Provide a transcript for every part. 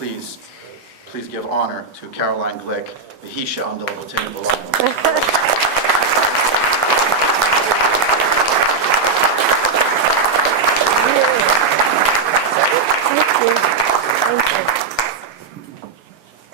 please give honor to Caroline Glick, the Hisha on the Table.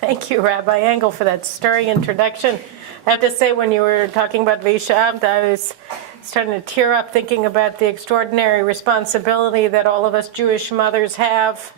Thank you, Rabbi Engel, for that stirring introduction. I have to say, when you were talking about Visha, I was starting to tear up thinking about the extraordinary responsibility that all of us Jewish mothers have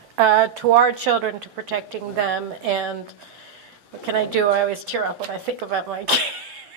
to our children, to protecting them. And what can I do? I always tear up when I think about my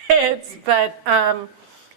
kids. But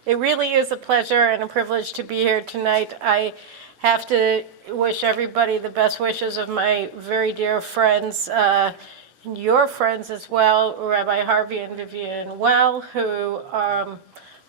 it really is a pleasure and a privilege to be here tonight. I have to wish everybody the best wishes of my very dear friends, and your friends as well, Rabbi Harvey and Vivian Well, who are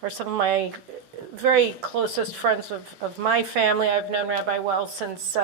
some of my very closest friends of my family. I've known Rabbi Well since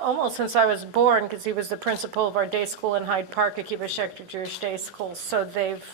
almost since I was born, because he was the principal of our day school in Hyde Park, Akiva Schechter Jewish Day School. So they've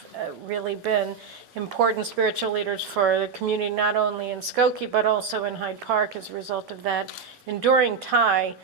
really been important spiritual leaders for the community, not only in Skokie, but also in Hyde Park, as a result of that enduring tie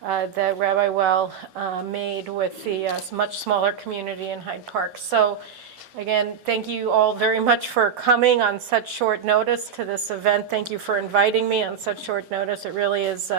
that Rabbi Well made with the much smaller community in Hyde Park. So again, thank you all very much for coming on such short notice to this event. Thank you for inviting me on such short notice. It really is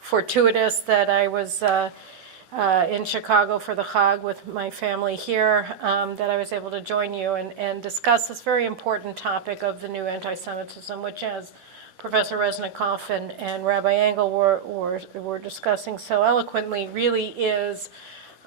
fortuitous that I was in Chicago for the Chag with my family here, that I was able to join you and discuss this very important topic of the new anti-Semitism, which, as Professor Resnikoff and Rabbi Engel were discussing so eloquently, really is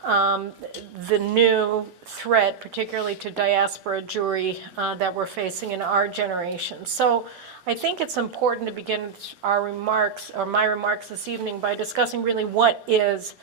the new threat, particularly to diaspora Jewry, that we're facing in our generation. So I think it's important to begin our remarks, or my remarks this evening, by discussing really what is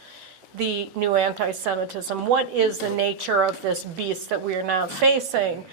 the new anti-Semitism. What is the nature of this beast that we are now facing?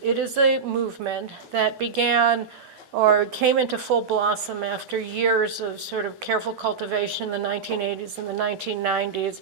It is a movement that began or came into full blossom after years of sort of careful cultivation in the 1980s and the 1990s.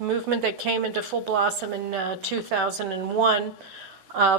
A movement that came into full blossom in 2001,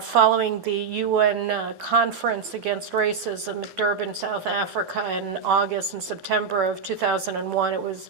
following the UN conference against racism at Durban, South Africa, in August and September of 2001. It was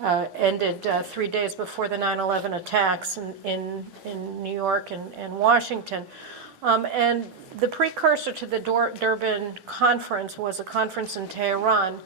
ended 3 days before the 9/11 attacks in New York and Washington. And the precursor to the Durban conference was a conference in Tehran,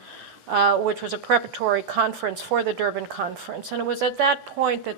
which was a preparatory conference for the Durban conference. And it was at that point that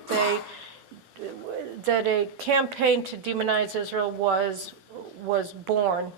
a campaign to demonize Israel was born,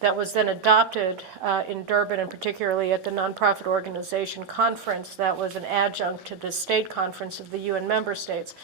that was then adopted in Durban, and particularly at the nonprofit organization conference that was an adjunct to the state conference of the UN member states.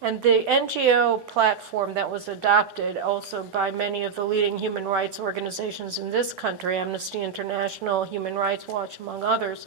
And the NGO platform that was adopted also by many of the leading human rights organizations in this country, Amnesty International, Human Rights Watch, among others,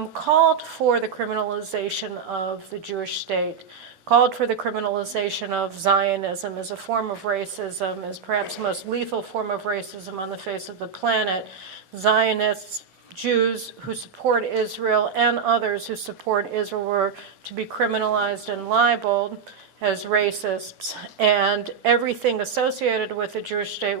called for the criminalization of the Jewish state, called for the criminalization of Zionism as a form of racism, as perhaps the most lethal form of racism on the face of the planet. Zionists, Jews who support Israel, and others who support Israel were to be criminalized and libeled as racists, and everything associated with the Jewish state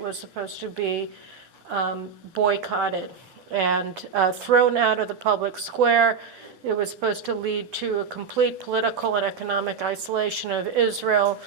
was supposed to be boycotted and thrown out of the public square. It was supposed to lead to a complete political and economic isolation of Israel.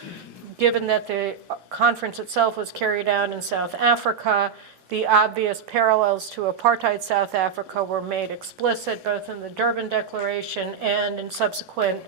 Given that the conference itself was carried out in South Africa, the obvious parallels to apartheid South Africa were made explicit, both in the Durban Declaration and in subsequent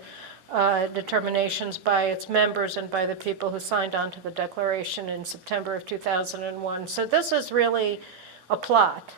determinations by its members and by the people who signed on to the declaration in September of 2001. So this is really a plot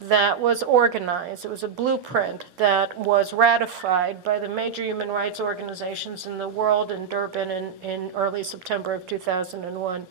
that was organized. It was a blueprint that was ratified by the major human rights organizations in the world in Durban in early September of 2001.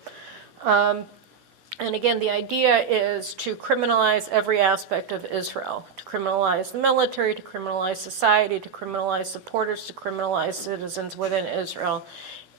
And again, the idea is to criminalize every aspect of Israel, to criminalize the military, to criminalize society, to criminalize supporters, to criminalize citizens within Israel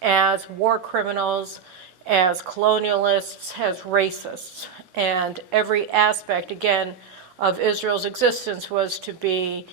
as war criminals, as colonialists, as racists. And every aspect, again, of Israel's existence was to be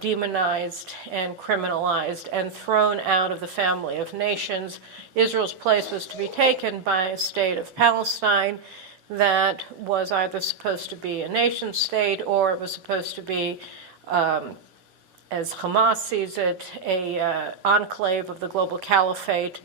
demonized and criminalized and thrown out of the family of nations. Israel's place was to be taken by a state of Palestine that was either supposed to be a nation state or it was supposed to be as Hamas sees it, a enclave of the global caliphate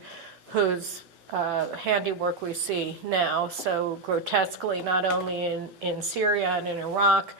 whose handiwork we see now so grotesquely not only in Syria and in Iraq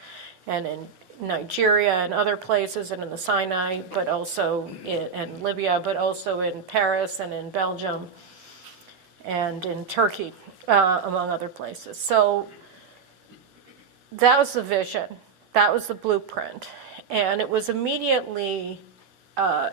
and in Nigeria and other places and in the Sinai, but also in Libya, but also in Paris and in Belgium and in Turkey, among other places. So that was the vision. That was the blueprint. And it was immediately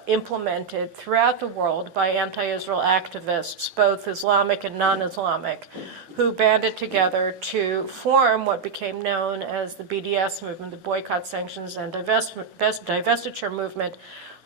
implemented throughout the world by anti-Israel activists, both Islamic and non-Islamic, who banded together to form what became known as the BDS movement, the Boycott, Sanctions, and Divestiture movement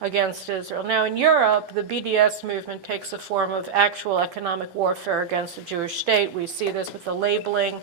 against Israel. Now, in Europe, the BDS movement takes the form of actual economic warfare against the Jewish state. We see this with the labeling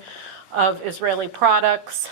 of Israeli products,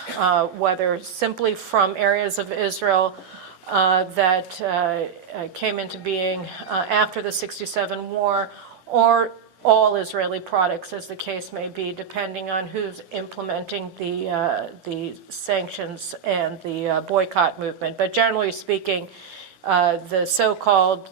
whether simply from areas of Israel that came into being after the '67 war, or all Israeli products, as the case may be, depending on who's implementing the sanctions and the boycott movement. But generally speaking, the so-called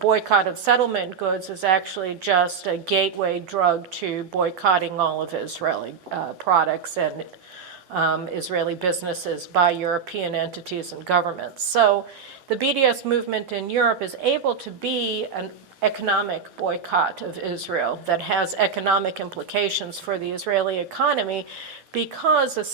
boycott of settlement goods is actually just a gateway drug to boycotting all of Israeli products and Israeli businesses by European entities and governments. So the BDS movement in Europe is able to be an economic boycott of Israel that has economic implications for the Israeli economy because a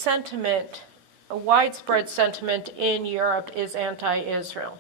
widespread sentiment in Europe is anti-Israel.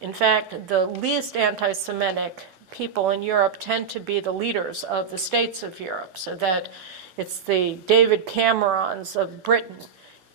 In fact, the least anti-Semitic people in Europe tend to be the leaders of the states of Europe, so that it's the David Camerons of Britain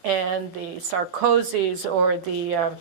and the Sarkozys or the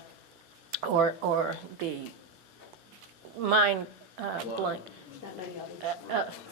blank.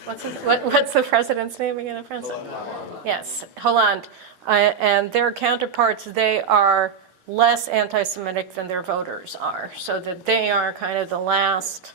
What's the president's name again in France? Yes, Hollande. And their counterparts, they are less anti-Semitic than their voters are, so that they are kind of the last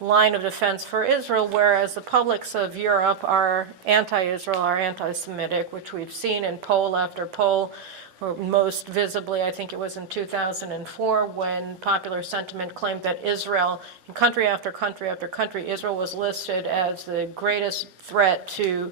line of defense for Israel, whereas the publics of Europe are anti-Israel, are anti-Semitic, which we've seen in poll after poll, or most visibly, I think it was in 2004, when popular sentiment claimed that Israel, in country after country after country, Israel was listed as the greatest threat to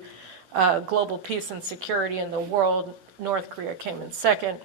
global peace and security in the world. North Korea came in second.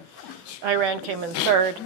Iran came in third.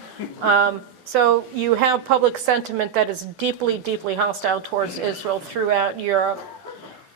So you have public sentiment that is deeply, deeply hostile towards Israel throughout Europe.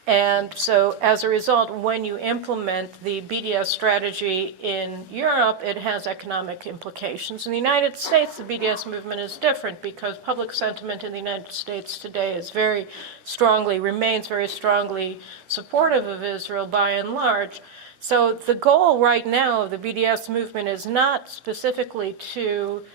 And so as a result, when you implement the BDS strategy in Europe, it has economic implications. In the United States, the BDS movement is different because public sentiment in the United States today is remains very strongly supportive of Israel by and large. So the goal right now of the BDS movement is not specifically to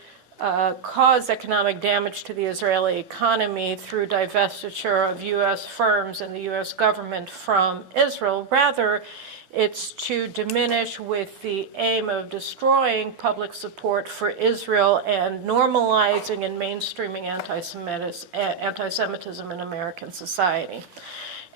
cause economic damage to the Israeli economy through divestiture of U.S. firms and the U.S. government from Israel. Rather, it's to diminish with the aim of destroying public support for Israel and normalizing and mainstreaming anti-Semitism in American society.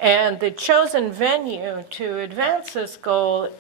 And the chosen venue to advance this goal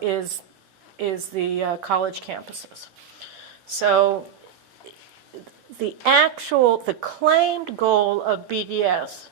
is the college campuses. So the claimed goal of BDS,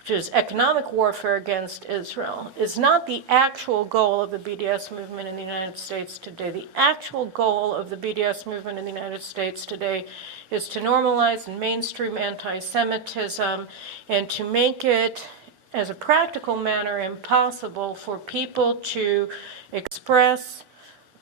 which is economic warfare against Israel, is not the actual goal of the BDS movement in the United States today. The actual goal of the BDS movement in the United States today is to normalize and mainstream anti-Semitism and to make it, as a practical matter, impossible for people to express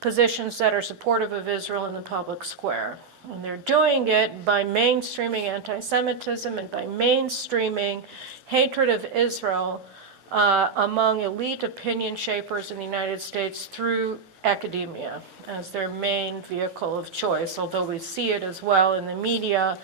positions that are supportive of Israel in the public square. And they're doing it by mainstreaming anti-Semitism and by mainstreaming hatred of Israel among elite opinion shapers in the United States through academia as their main vehicle of choice, although we see it as well in the media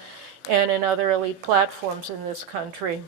and in other elite platforms in this country.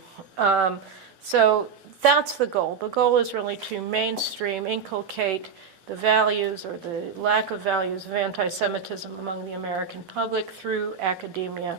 So that's the goal. The goal is really to mainstream, inculcate the values or the lack of values of anti-Semitism among the American public through academia.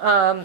Now,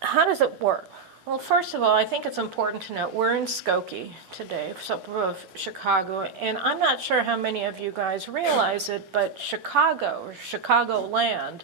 how does it work? Well, first of all, I think it's important to note we're in Skokie today, suburb of Chicago, and I'm not sure how many of you guys realize it, but Chicago, or Chicagoland,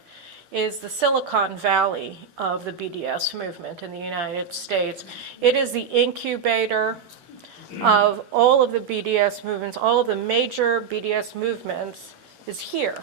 is the Silicon Valley of the BDS movement in the United States. It is the incubator of all of the BDS movements. All of the major BDS movements is here,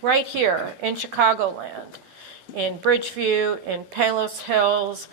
right here in Chicagoland, in Bridgeview, in Palos Hills,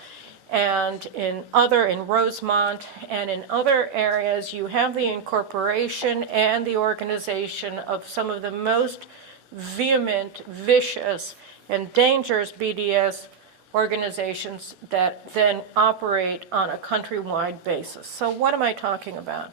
and in Rosemont, and in other areas. You have the incorporation and the organization of some of the most vehement, vicious, and dangerous BDS organizations that then operate on a countrywide basis. So what am I talking about?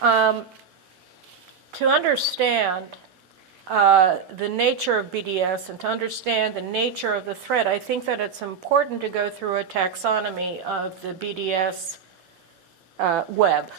To understand the nature of BDS and to understand the nature of the threat, I think that it's important to go through a taxonomy of the Bds Web.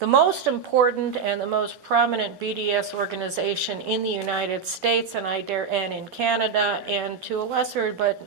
The most important and the most prominent BDS organization in the United States and in Canada, and to a lesser but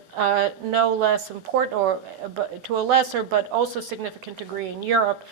no less important, to a lesser but also significant degree in Europe,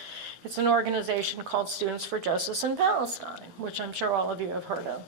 it's an organization called Students for Justice in Palestine, which I'm sure all of you have heard of.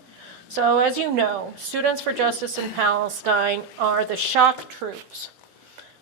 So as you know, Students for Justice in Palestine are the shock troops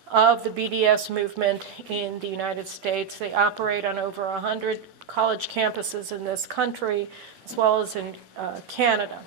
of the BDS movement in the United States. They operate on over 100 college campuses in this country, as well as in Canada.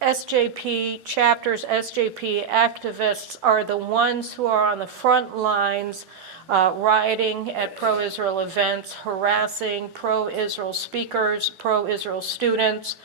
SJP chapters, SJP activists are the ones who are on the front lines, rioting at pro-Israel events, harassing pro-Israel speakers, pro-Israel students,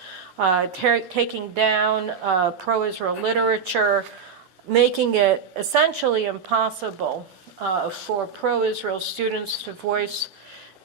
taking down pro-Israel literature, making it essentially impossible for pro-Israel students to voice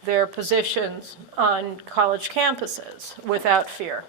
their positions on college campuses without fear.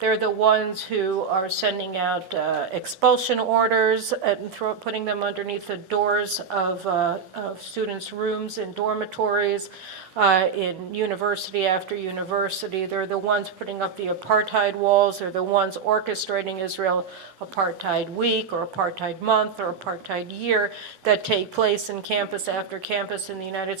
They're the ones who are sending out expulsion orders and putting them underneath the doors of students' rooms in dormitories, in university after university. They're the ones putting up the apartheid walls. They're the ones orchestrating Israel Apartheid Week or Apartheid Month or Apartheid Year that take place in campus after campus in the United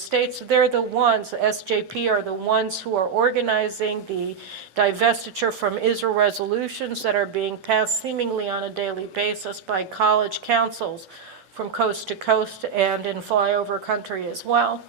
States. They're the ones, the SJP are the ones who are organizing the divestiture from Israel resolutions that are being passed seemingly on a daily basis by college councils from coast to coast and in flyover country as well.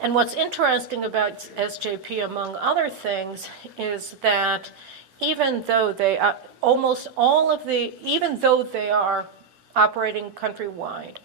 And what's interesting about SJP, among other things, is that even though they are even though they are operating countrywide,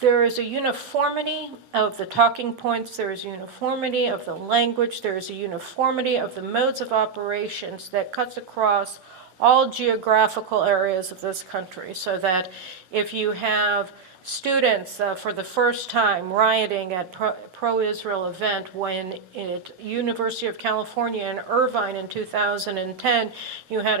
there is a uniformity of the talking points, there is a uniformity of the language, there is a uniformity of the modes of operations that cuts across all geographical areas of this country, so that if you have students for the first time rioting at pro-Israel event when at University of California in Irvine in 2010, you had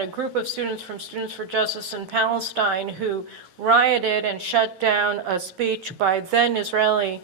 a group of students from Students for Justice in Palestine who rioted and shut down a speech by then Israeli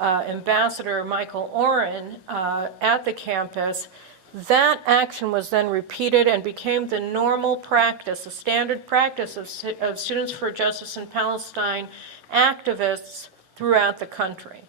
Ambassador Michael Oren at the campus. That action was then repeated and became the normal practice, the standard practice of Students for Justice in Palestine activists throughout the country.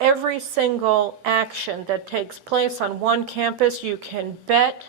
Every single action that takes place on one campus, you can bet,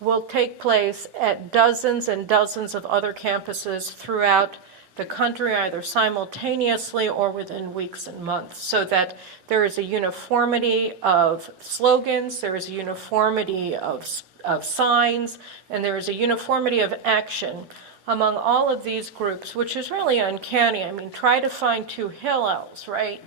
will take place at dozens and dozens of other campuses throughout the country, either simultaneously or within weeks and months, so that there is a uniformity of slogans, there is a uniformity of signs, and there is a uniformity of action among all of these groups, which is really uncanny. I mean, try to find two Hillels, right,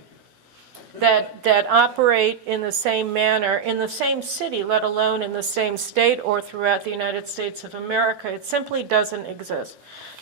that operate in the same manner, in the same city, let alone in the same state or throughout the United States of America. It simply doesn't exist.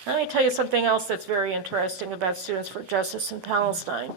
Let me tell you something else that's very interesting about Students for Justice in Palestine.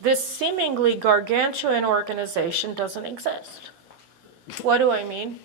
This seemingly gargantuan organization doesn't exist. What do I mean?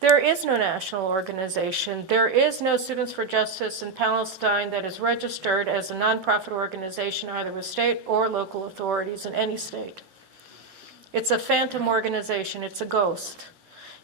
There is no national organization. There is no Students for Justice in Palestine that is registered as a nonprofit organization either with state or local authorities in any state. It's a phantom organization. It's a ghost.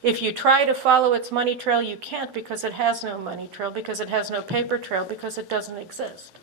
If you try to follow its money trail, you can't, because it has no money trail, because it has no paper trail, because it doesn't exist.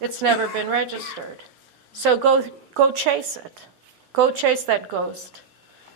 It's never been registered. So go chase it. Go chase that ghost.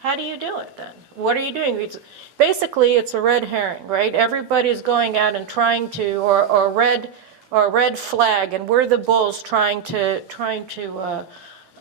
How do you do it then? What are you doing? Basically, it's a red herring, right? Everybody's going out and trying to, or a red flag, and we're the bulls trying to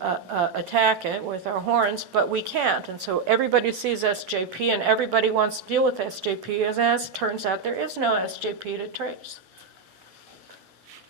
attack it with our horns, but we can't. And so everybody sees SJP, and everybody wants to deal with SJP, as it turns out there is no SJP to trace.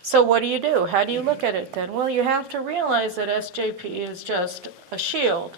So what do? How do you look at it then? Well, you have to realize that SJP is just a shield.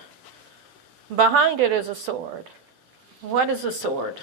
Behind it is a sword. What is a sword?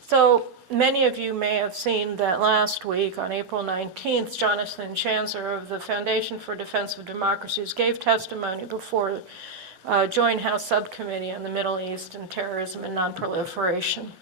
So many of you may have seen that last week, on April 19th, Jonathan Chanzer of the Foundation for Defense of Democracies gave testimony before a Joint House Subcommittee on the Middle East and Terrorism and Nonproliferation.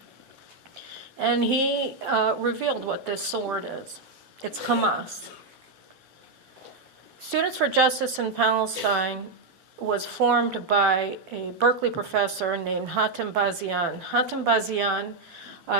And he revealed what this sword is. It's Hamas. Students for Justice in Palestine was formed by a Berkeley professor named Hatem Bazian. Hatem Bazian,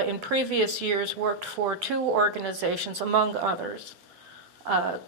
in previous years, worked for two organizations, among others,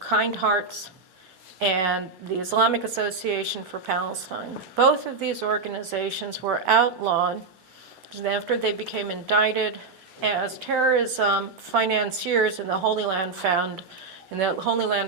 Kind Hearts and the Islamic Association for Palestine. Both of these organizations were outlawed after they became indicted as terrorism financiers in the Holy Land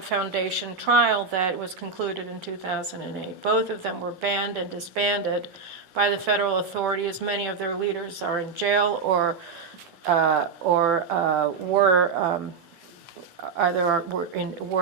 Foundation trial that was concluded in 2008. Both of them were banned and disbanded by the federal authorities. Many of their leaders are in jail or were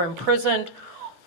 imprisoned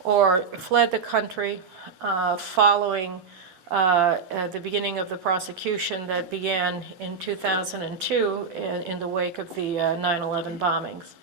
or fled the country following the beginning of the prosecution that began in 2002 in the wake of the 9/11 bombings.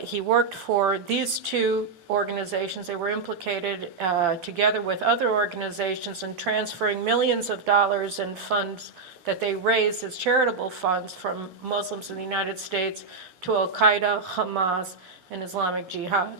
He worked for these two organizations. They were implicated together with other organizations in transferring millions of dollars in funds that they raised as charitable funds from Muslims in the United States to Al-Qaeda, Hamas, and Islamic Jihad.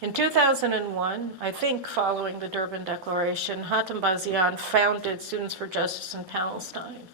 In 2001, I think following the Durban Declaration, Hatem Bazian founded Students for Justice in Palestine.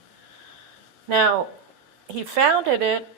Now, he founded it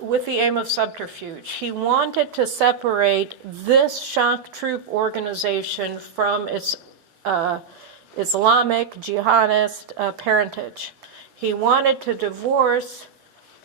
with the aim of subterfuge. He wanted to separate this shock troop organization from its Islamic jihadist parentage. He wanted to divorce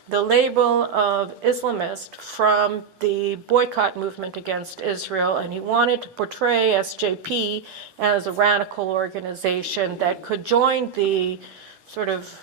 the label of Islamist from the boycott movement against Israel, and he wanted to portray SJP as a radical organization that could join the sort of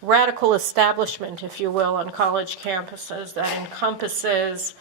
radical establishment, if you will, on college campuses that encompasses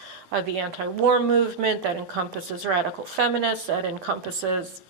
the anti-war movement, that encompasses radical feminists, that encompasses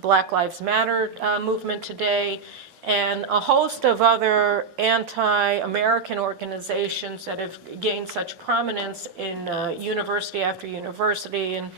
Black Lives Matter movement today, and a host of other anti-American organizations that have gained such prominence in university after university and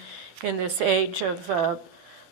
in this age of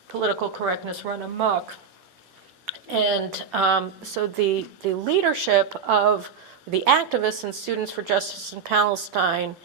political correctness run amok. And so the leadership of the activists and Students for Justice in Palestine,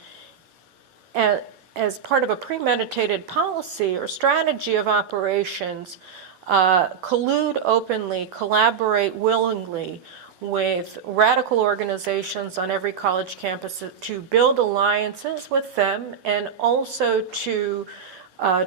as part of a premeditated policy or strategy of operations, collude openly, collaborate willingly with radical organizations on every college campus to build alliances with them, and also to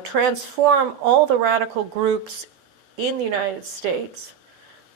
transform all the radical groups in the United States,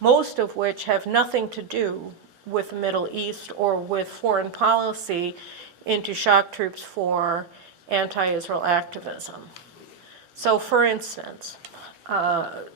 most of which have nothing to do with the Middle East or with foreign policy, into shock troops for anti-Israel activism. So, for instance,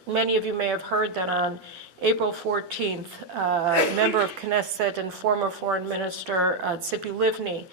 many of you may have heard that on April 14th, a member of Knesset and former Foreign Minister Tzipi Livni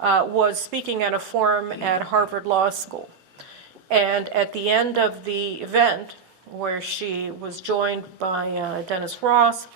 was speaking at a forum at Harvard Law School. And at the end of the event, where she was joined by Dennis Ross,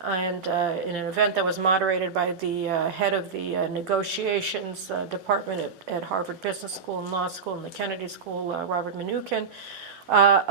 and in an event that was moderated by the head of the negotiations department at Harvard Business School and Law School and the Kennedy School, Robert Mnookin,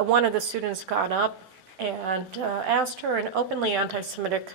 one of the students got up and asked her an openly anti-Semitic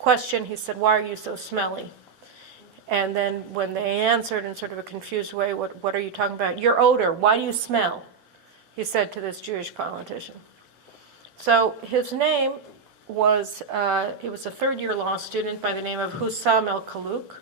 question. He said, "Why are you so smelly?" And then when they answered in sort of a confused way, what are you talking about? "Your odor, why do you smell?" he said to this Jewish politician. So his name was, he was a third-year law student by the name of Hussam El-Khalouk.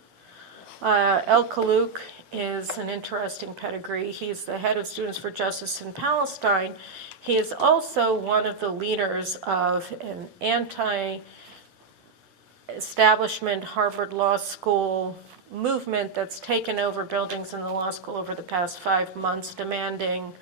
El-Khalouk is an interesting pedigree. He's the head of Students for Justice in Palestine. He is also one of the leaders of an anti-establishment Harvard Law School movement that's taken over buildings in the law school over the past 5 months, demanding,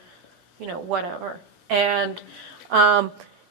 whatever. And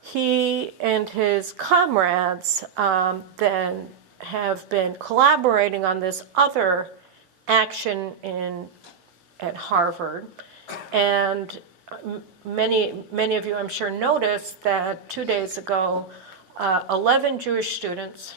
he and his comrades then have been collaborating on this other action at Harvard. And many of you, I'm sure, noticed that 2 days ago, 11 Jewish students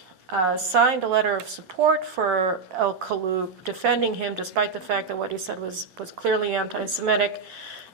signed a letter of support for El-Khalouk, defending him despite the fact that what he said was clearly anti-Semitic.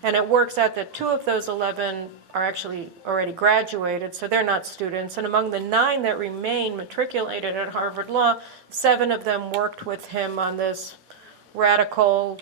And it works out that 2 of those 11 are actually already graduated, so they're not students. And among the 9 that remain matriculated at Harvard Law, 7 of them worked with him on this radical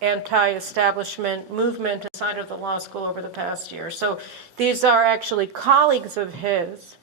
anti-establishment movement inside of the law school over the past year. So these are actually colleagues of his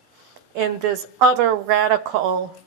in this other radical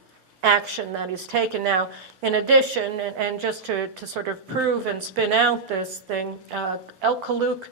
action that he's taken. Now, in addition, and just to sort of prove and spin out this thing, El-Khalouk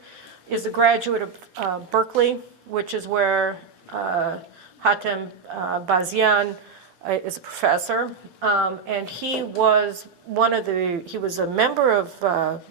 is a graduate of Berkeley, which is where Hatem Bazian is a professor, and he was he was a member of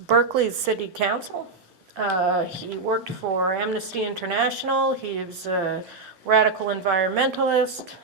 Berkeley's City Council. He worked for Amnesty International. He was a radical environmentalist,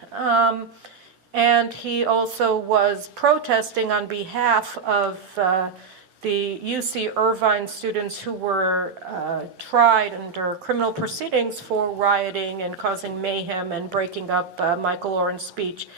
and he also was protesting on behalf of the UC Irvine students who were tried under criminal proceedings for rioting and causing mayhem and breaking up Michael Oren's speech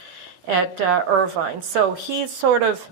at Irvine. So he's sort of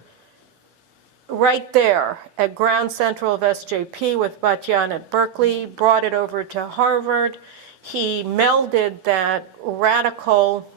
right there at ground central of SJP with Batyan at Berkeley, brought it over to Harvard. He melded that radical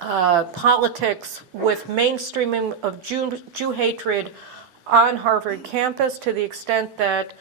politics with mainstreaming of Jew hatred on Harvard campus, to the extent that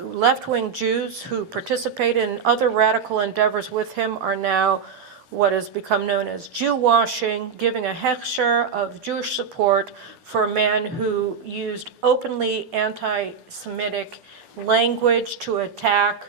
left-wing Jews who participate in other radical endeavors with him are now what has become known as Jew washing, giving a hechsher of Jewish support for a man who used openly anti-Semitic language to attack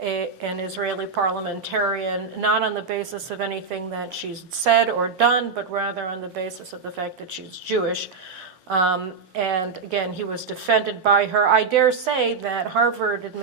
an Israeli parliamentarian, not on the basis of anything that she's said or done, but rather on the basis of the fact that she's Jewish. And again, he was defended by her. I dare say that Harvard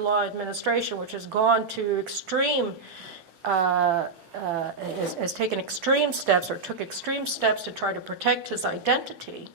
Law administration, which has gone to extreme, has taken extreme steps or took extreme steps to try to protect his identity.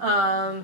I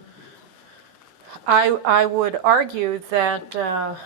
would argue that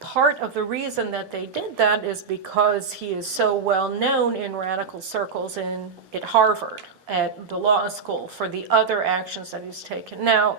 part of the reason that they did that is because he is so well known in radical circles at Harvard, at the law school, for the other actions that he's taken. Now,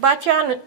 Batyan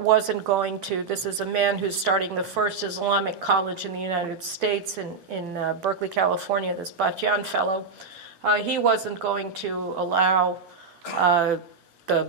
wasn't going to. This is a man who's starting the first Islamic college in the United States in Berkeley, California, this Batyan fellow. He wasn't going to allow the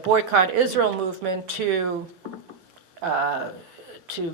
Boycott Israel movement to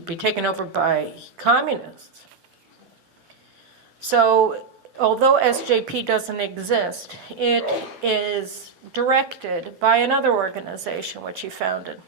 be taken over by communists. So, although SJP doesn't exist, it is directed by another organization which he founded,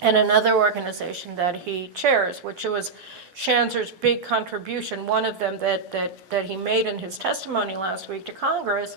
and another organization that he chairs, which was Shanzer's big contribution, one of them that he made in his testimony last week to Congress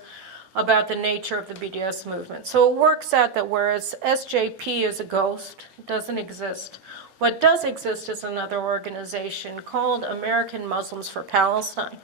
about the nature of the BDS movement. So it works out that whereas SJP is a ghost, it doesn't exist, what does exist is another organization called American Muslims for Palestine.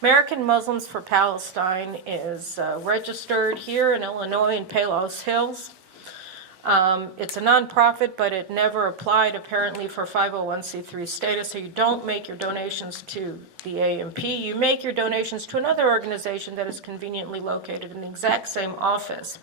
American Muslims for Palestine is registered here in Illinois in Palos Hills. It's a nonprofit, but it never applied apparently for 501c3 status, so you don't make your donations to the AMP. You make your donations to another organization that is conveniently located in the exact same office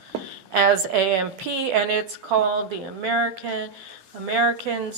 as AMP, and it's called the Americans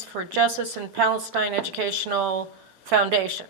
for Justice in Palestine Educational Foundation.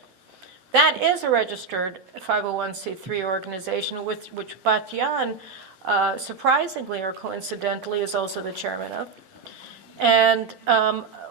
That is a registered 501c3 organization, which Batyan, surprisingly or coincidentally, is also the chairman of. And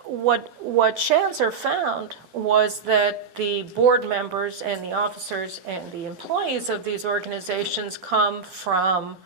what Schanzer found was that the board members and the officers and the employees of these organizations come from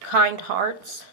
Kind Hearts,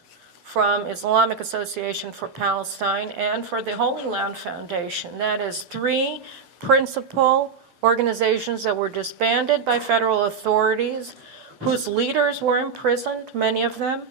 from Islamic Association for Palestine, and for the Holy Land Foundation. That is three principal organizations that were disbanded by federal authorities, whose leaders were imprisoned, many of them,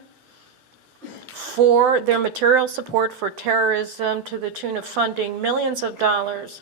for their material support for terrorism to the tune of funding millions of dollars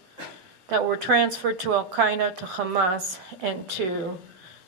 that were transferred to Al-Qaeda, to Hamas, and to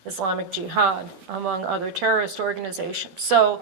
Islamic Jihad, among other terrorist organizations. So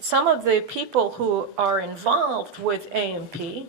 some of the people who are involved with AMP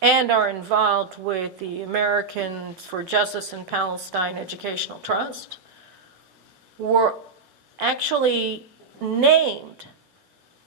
and are involved with the Americans for Justice in Palestine Educational Trust were actually named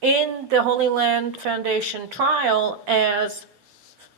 in the Holy Land Foundation trial as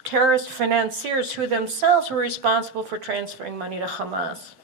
terrorist financiers who themselves were responsible for transferring money to Hamas.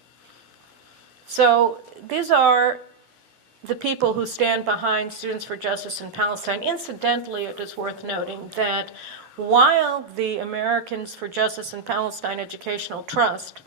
So these are the people who stand behind Students for Justice in Palestine. Incidentally, it is worth noting that while the Americans for Justice in Palestine Educational Trust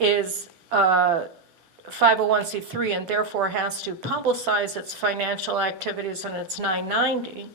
is 501c3 and therefore has to publicize its financial activities on its 990,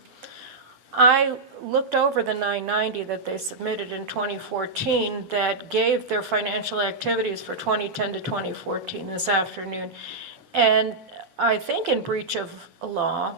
I looked over the 990 that they submitted in 2014 that gave their financial activities for 2010 to 2014 this afternoon. And I think in breach of law,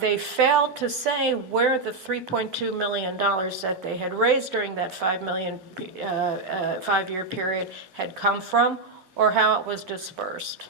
they failed to say where the $3.2 million that they had raised during that 5-year period had come from, or how it was dispersed,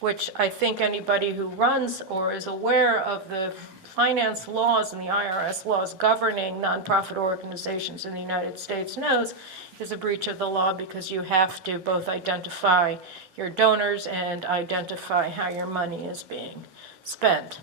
which I think anybody who runs or is aware of the finance laws and the IRS laws governing nonprofit organizations in the United States knows is a breach of the law, because you have to both identify your donors and identify how your money is being spent.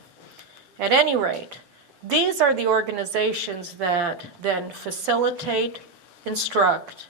At any rate, these are the organizations that then facilitate, instruct,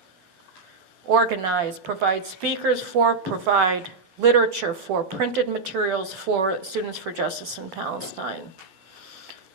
organize, provide speakers for, provide literature for, printed materials for Students for Justice in Palestine.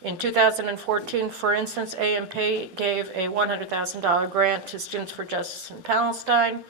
In 2014, for instance, AMP gave a $100,000 grant to Students for Justice in Palestine,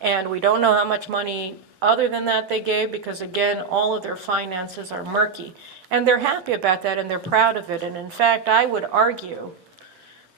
and we don't know how much money other than that they gave, because again, all of their finances are murky. And they're happy about that, and they're proud of it. And in fact, I would argue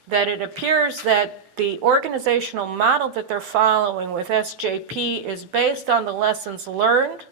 that it appears that the organizational model that they're following with SJP is based on the lessons learned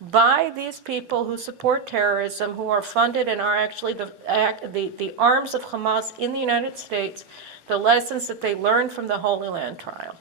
by these people who support terrorism, who are funded and are actually the arms of Hamas in the United States, the lessons that they learned from the Holy Land trial.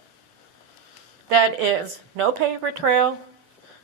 That is, no paper trail,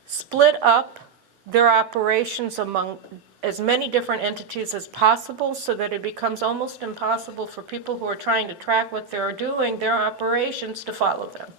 split up their operations among as many different entities as possible, so that it becomes almost impossible for people who are trying to track what they're doing, their operations, to follow them.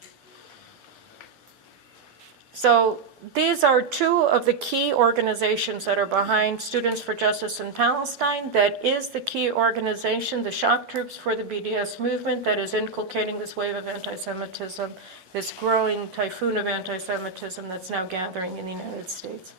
So these are two of the key organizations that are behind Students for Justice in Palestine. That is the key organization, the shock troops for the Bds Movement, that is inculcating this wave of anti-Semitism, this growing typhoon of anti-Semitism that's now gathering in the United States.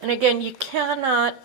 And again, you cannot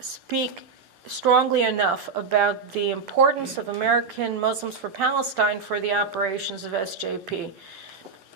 speak strongly enough about the importance of American Muslims for Palestine for the operations of SJP.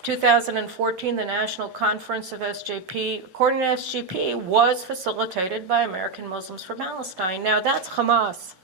2014, the National Conference of SJP, according to SJP, was facilitated by American Muslims for Palestine. Now, that's Hamas.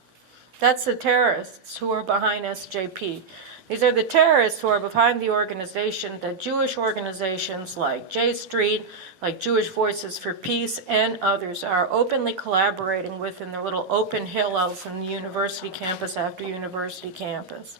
That's the terrorists who are behind SJP. These are the terrorists who are behind the organization that Jewish organizations like J Street, like Jewish Voices for Peace, and others are openly collaborating with in their little open hillels in the university campus after university campus.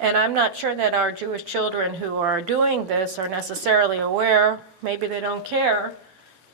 And I'm not sure that our Jewish children who are doing this are necessarily aware, maybe they don't care,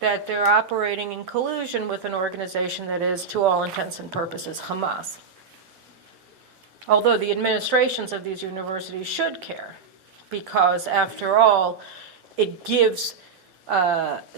that they're operating in collusion with an organization that is, to all intents and purposes, Hamas. Although the administrations of these universities should care, because after all, it gives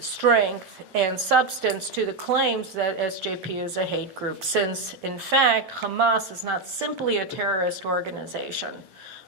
strength and substance to the claims that SJP is a hate group, since in fact Hamas is not simply a terrorist organization.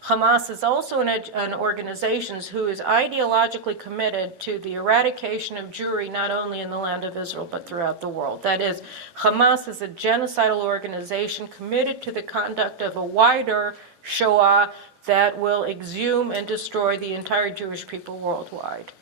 Hamas is also an organization who is ideologically committed to the eradication of Jewry not only in the land of Israel but throughout the world. That is, Hamas is a genocidal organization committed to the conduct of a wider Shoah that will exhume and destroy the entire Jewish people worldwide.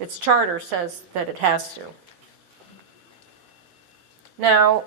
Its charter says that it has to. Now,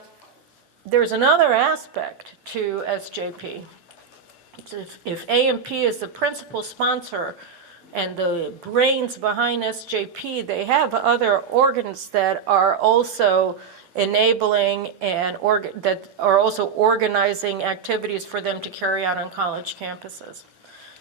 there's another aspect to SJP. If AMP is the principal sponsor and the brains behind SJP, they have other organs that are also enabling and that are also organizing activities for them to carry out on college campuses.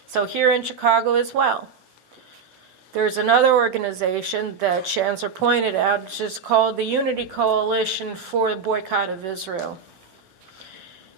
So here in Chicago as well, there's another organization that Shanzer pointed out, which is called the Unity Coalition for the Boycott of Israel.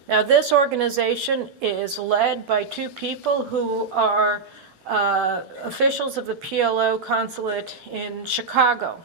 Now, this organization is led by two people who are officials of the PLO consulate in Chicago,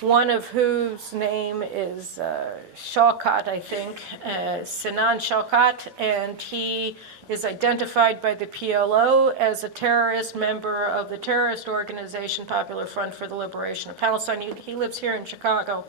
one of whose name is Shaukat, I think, Sinan Shaukat, and he is identified by the PLO as a terrorist member of the terrorist organization Popular Front for the Liberation of Palestine. He lives here in Chicago,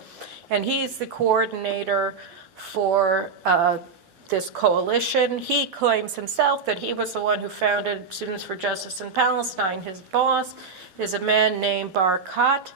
and he's the coordinator for this coalition. He claims himself that he was the one who founded Students for Justice in Palestine. His boss is a man named Boycott,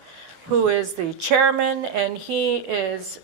who is the chairman, and he is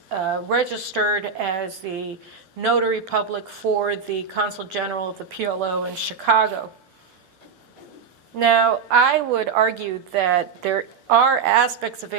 registered as the notary public for the Consul General of the PLO in Chicago. Now, I would argue that there are aspects of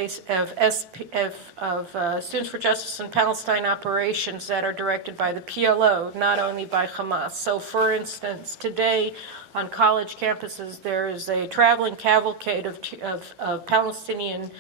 Students for Justice in Palestine operations that are directed by the PLO, not only by Hamas. So, for instance, today on college campuses, there is a traveling cavalcade of Palestinian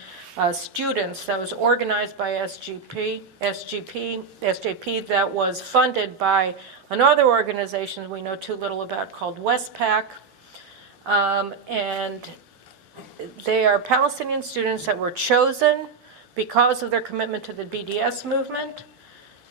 students that was organized by SJP that was funded by another organization we know too little about called Westpac. And they are Palestinian students that were chosen because of their commitment to the Bds Movement.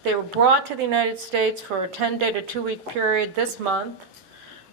They were brought to the United States for a 10-day to 2-week period this month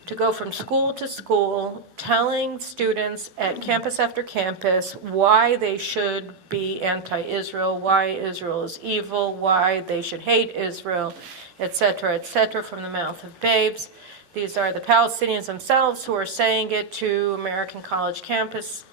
to go from school to school, telling students at campus after campus why they should be anti-Israel, why Israel is evil, why they should hate Israel, etc., from the mouth of babes. These are the Palestinians themselves who are saying it to American college students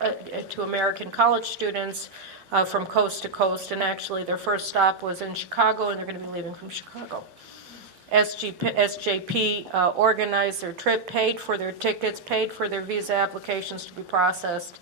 from coast to coast, and actually their first stop was in Chicago, and they're going to be leaving from Chicago. SJP organized their trip, paid for their tickets, paid for their visa applications to be processed,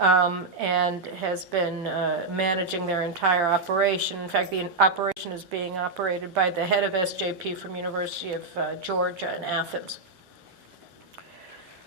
and has been managing their entire operation. In fact, the operation is being operated by the head of SJP from University of Georgia in Athens.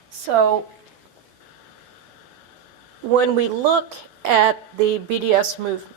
So when we look at the BDS movement,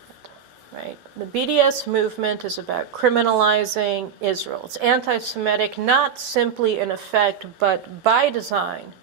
right, the BDS movement is about criminalizing Israel. It's anti-Semitic, not simply in effect, but by design,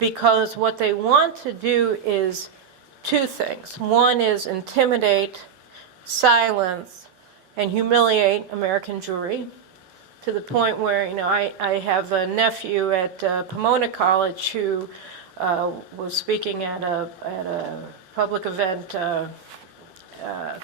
because what they want to do is two things. One is intimidate, silence, and humiliate American Jewry to the point where, I have a nephew at Pomona College who was speaking at a public event a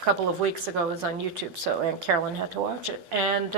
couple of weeks ago. It was on YouTube, so Aunt Carolyn had to watch it. And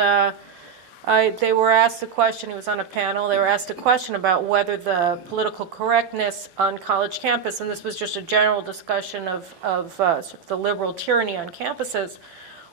they were asked a question, he was on a panel, they were asked a question about whether the political correctness on college campus, and this was just a general discussion of sort of the liberal tyranny on campuses,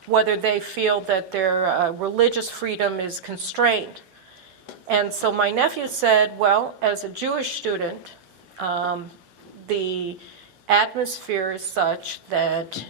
whether they feel that their religious freedom is constrained. And so my nephew said, well, as a Jewish student, the atmosphere is such that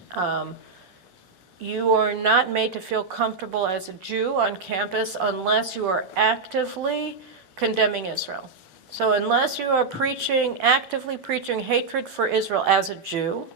you are not made to feel comfortable as a Jew on campus unless you are actively condemning Israel. So unless you are actively preaching hatred for Israel as a Jew,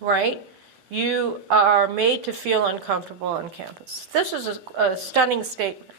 right, you are made to feel uncomfortable on campus. This is a stunning statement.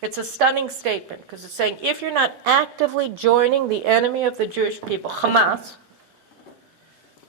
It's a stunning statement because it's saying if you're not actively joining the enemy of the Jewish people, Hamas,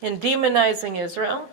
in demonizing Israel,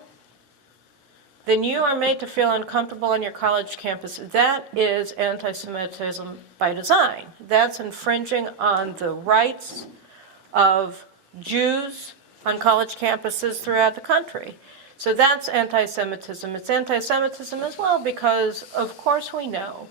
then you are made to feel uncomfortable on your college campus. That is anti-Semitism by design. That's infringing on the rights of Jews on college campuses throughout the country. So that's anti-Semitism. It's anti-Semitism as well because, of course, we know,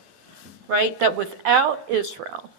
right, that without Israel,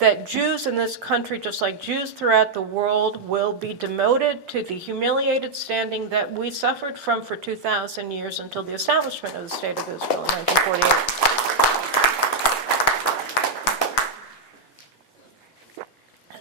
that Jews in this country, just like Jews throughout the world, will be demoted to the humiliated standing that we suffered from for 2,000 years until the establishment of the State of Israel in 1948.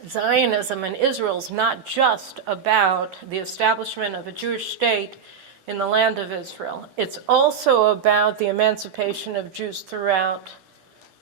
Zionism in Israel is not just about the establishment of a Jewish state in the land of Israel. It's also about the emancipation of Jews throughout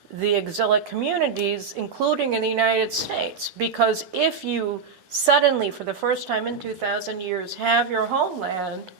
the exilic communities, including in the United States. Because if you suddenly, for the first time in 2,000 years, have your homeland,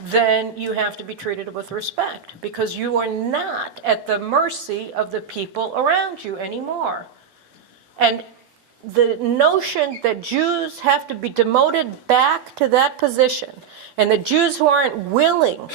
then you have to be treated with respect, because you are not at the mercy of the people around you anymore. And the notion that Jews have to be demoted back to that position, and the Jews who aren't willing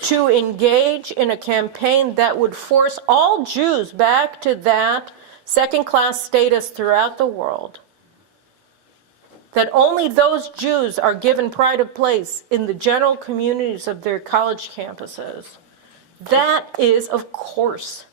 to engage in a campaign that would force all Jews back to that second-class status throughout the world, that only those Jews are given pride of place in the general communities of their college campuses, that is, of course,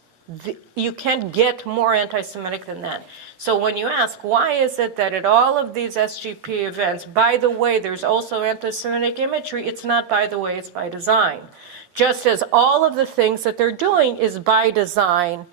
you can't get more anti-Semitic than that. So when you ask, why is it that at all of these SGP events, by the way, there's also anti-Semitic imagery, it's not by the way, it's by design. Just as all of the things that they're doing is by design.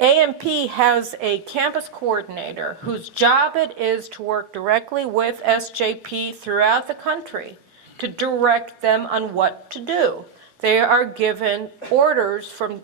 AMP has a campus coordinator whose job it is to work directly with SJP throughout the country to direct them on what to do. They are given orders from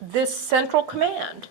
this central command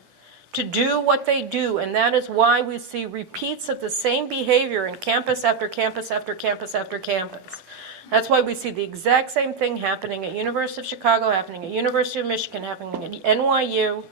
to do what they do, and that is why we see repeats of the same behavior in campus after campus after campus after campus. That's why we see the exact same thing happening at University of Chicago, happening at University of Michigan, happening at NYU,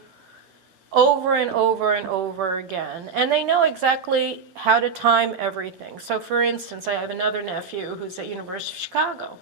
over and over and over again. And they know exactly how to time everything. So for instance, I have another nephew who's at University of Chicago.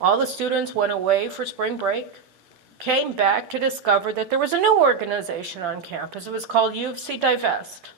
All the students went away for spring break, came back to discover that there was a new organization on campus. It was called U of C Divest.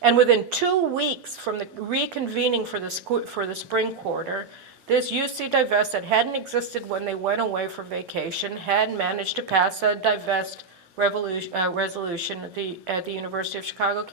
And within 2 weeks from the reconvening for the spring quarter, this U of C Divest that hadn't existed when they went away for vacation had managed to pass a divest resolution at the University of Chicago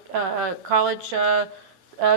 College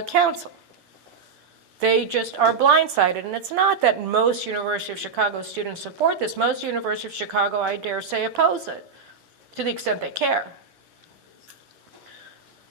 Council. They just are blindsided, and it's not that most University of Chicago students support this. Most University of Chicago, I dare say, oppose it, to the extent they care.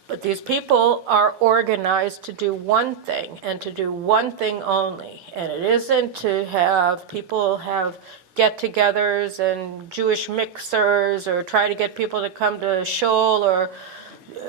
But these people are organized to do one thing, and to do one thing only, and it isn't to have people have get-togethers and Jewish mixers, or try to get people to come to shul, or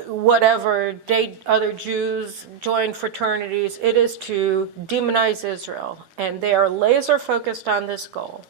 whatever, date other Jews, join fraternities. It is to demonize Israel, and they are laser focused on this goal.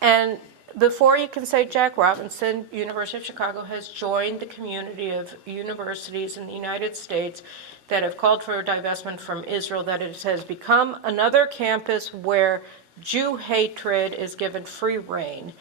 And before you can say Jack Robinson, University of Chicago has joined the community of universities in the United States that have called for a divestment from Israel, that it has become another campus where Jew hatred is given free rein.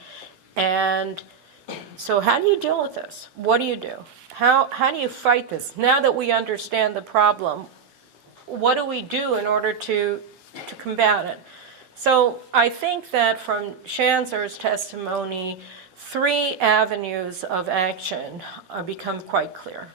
And so how do you deal with this? What do you do? How do you fight this? Now that we understand the problem, what do we do in order to combat it? So I think that from Shanzer's testimony, 3 avenues of action become quite clear.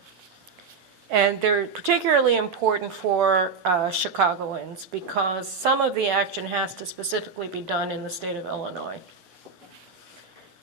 And they're particularly important for Chicagoans because some of the action has to specifically be done in the state of Illinois.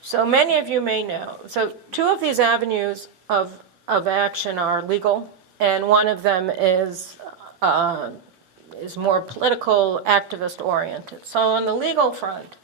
So many of you may know. So 2 of these avenues of action are legal, and one of them is more political, activist oriented. So on the legal front,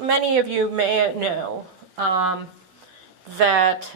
many of you may know that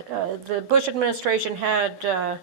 the Bush administration had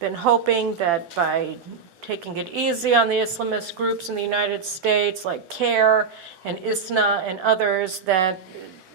been hoping that by taking it easy on the Islamist groups in the United States, like CARE and ISNA and others, that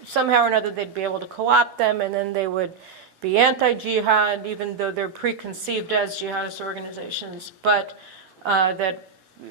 somehow or another they'd be able to co-opt them, and then they would be anti-jihad, even though they're preconceived as jihadist organizations, but that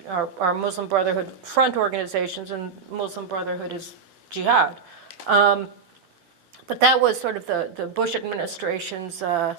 are Muslim Brotherhood front organizations, and Muslim Brotherhood is jihad. But that was sort of the Bush administration's sort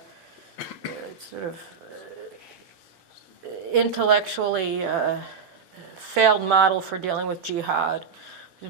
of intellectually failed model for dealing with jihad,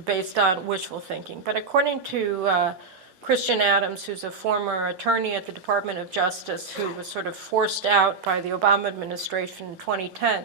based on wishful thinking. But according to Christian Adams, who's a former attorney at the Department of Justice, who was sort of forced out by the Obama administration in 2010,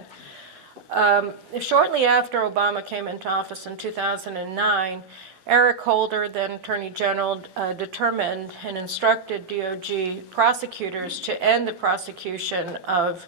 shortly after Obama came into office in 2009, Eric Holder, then Attorney General, determined and instructed DOJ prosecutors to end the prosecution of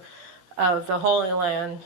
the Holy Land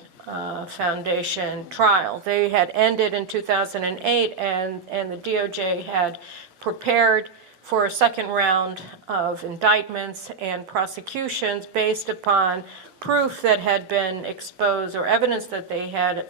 Foundation trial. They had ended in 2008, and the DOJ had prepared for a second round of indictments and prosecutions based upon proof that had been exposed, or evidence that they had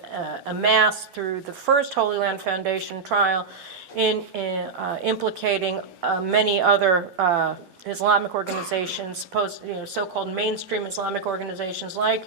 amassed through the first Holy Land Foundation trial, in implicating many other Islamic organizations, so-called mainstream Islamic organizations like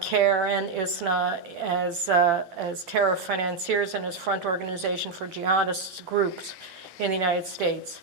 CARE and ISNA as terror financiers and as front organization for jihadist groups in the United States.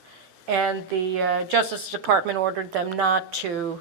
And the Justice Department ordered them not to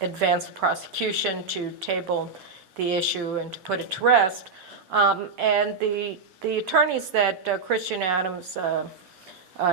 advance the prosecution, to table the issue and to put it to rest. And the attorneys that Christian Adams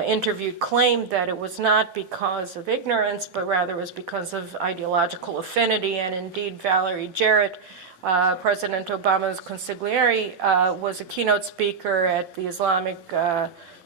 interviewed claimed that it was not because of ignorance, but rather was because of ideological affinity. And indeed, Valerie Jarrett, President Obama's consigliere, was a keynote speaker at the Islamic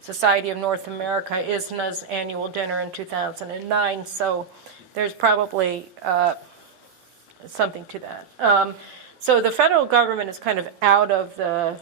Society of North America, ISNA's annual dinner in 2009. So there's probably something to that. So the federal government is kind of out of the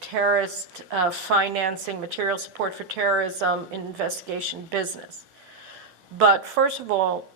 terrorist financing, material support for terrorism investigation business. But first of all,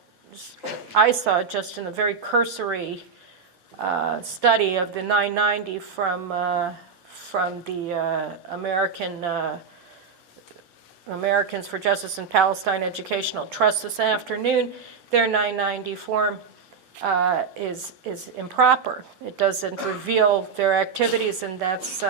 I saw just in a very cursory study of the 990 from the Americans for Justice in Palestine Educational Trust this afternoon, their 990 form is improper. It doesn't reveal their activities, and that's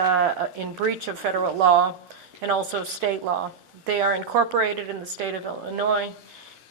in breach of federal law and also state law. They are incorporated in the state of Illinois,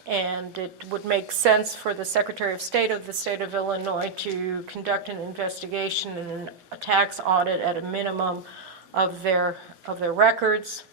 and it would make sense for the Secretary of State of the state of Illinois to conduct an investigation and a tax audit at a minimum of their records,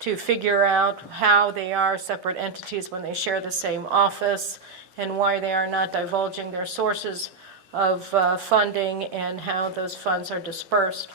to figure out how they are separate entities when they share the same office, and why they are not divulging their sources of funding and how those funds are dispersed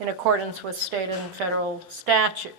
in accordance with state and federal statute.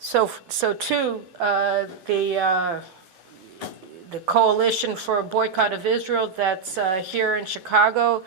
So too, the Coalition for a Boycott of Israel that's here in Chicago,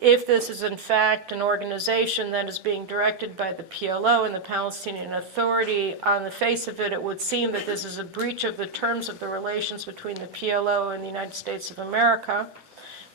if this is in fact an organization that is being directed by the PLO and the Palestinian Authority, on the face of it, it would seem that this is a breach of the terms of the relations between the PLO and the United States of America,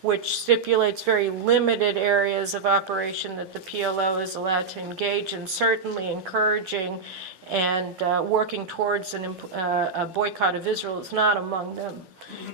which stipulates very limited areas of operation that the PLO is allowed to engage in, certainly encouraging and working towards a boycott of Israel is not among them.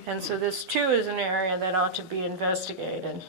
And so this too is an area that ought to be investigated.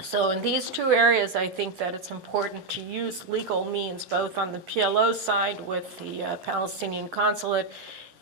So in these two areas, I think that it's important to use legal means, both on the PLO side with the Palestinian consulate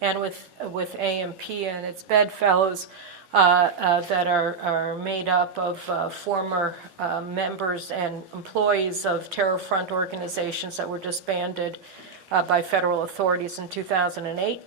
and with AMP and its bedfellows that are made up of former members and employees of terror front organizations that were disbanded by federal authorities in 2008.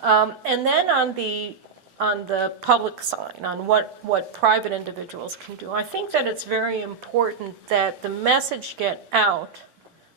And then on the public side, on what private individuals can do, I think that it's very important that the message get out,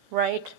right,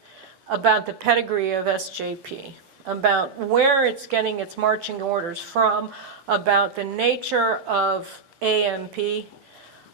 about the pedigree of SJP, about where it's getting its marching orders from, about the nature of AMP,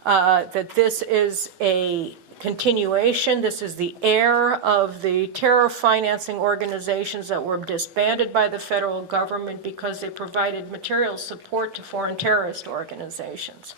that this is a continuation, this is the heir of the terror financing organizations that were disbanded by the federal government because they provided material support to foreign terrorist organizations.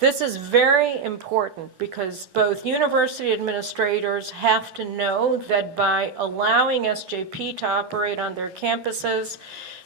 This is very important because both university administrators have to know that by allowing SJP to operate on their campuses,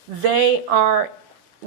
they are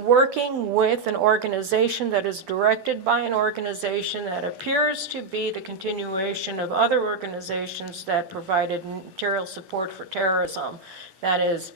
working with an organization that is directed by an organization that appears to be the continuation of other organizations that provided material support for terrorism. That is,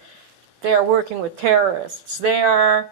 they are working with terrorists. They are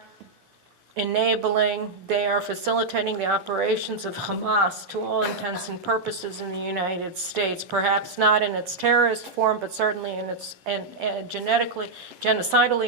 enabling, they are facilitating the operations of Hamas to all intents and purposes in the United States, perhaps not in its terrorist form, but certainly in its genocidally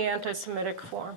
anti-Semitic form.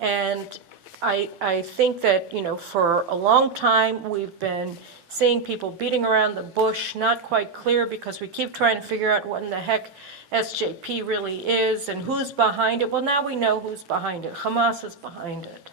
And I think that, for a long time we've been seeing people beating around the bush, not quite clear because we keep trying to figure out what in the heck SJP really is and who's behind it. Well, now we know who's behind it. Hamas is behind it.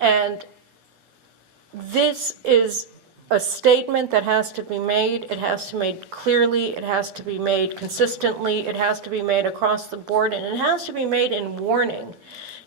And this is a statement that has to be made. It has to be made clearly. It has to be made consistently. It has to be made across the board. And it has to be made in warning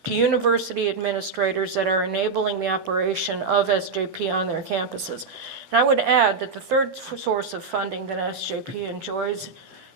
to university administrators that are enabling the operation of SJP on their campuses. And I would add that the third source of funding that SJP enjoys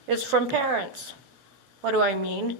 is from parents. What do I mean?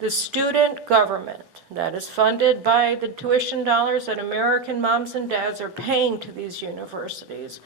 The student government that is funded by the tuition dollars that American moms and dads are paying to these universities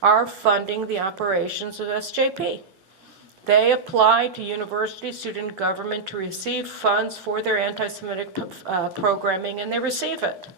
are funding the operations of SJP. They apply to university student government to receive funds for their anti-Semitic programming, and they receive it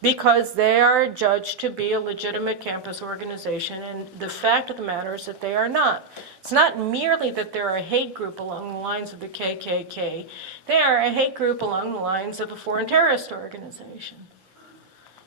because they are judged to be a legitimate campus organization, and the fact of the matter is that they are not. It's not merely that they're a hate group along the lines of the KKK. They are a hate group along the lines of a foreign terrorist organization.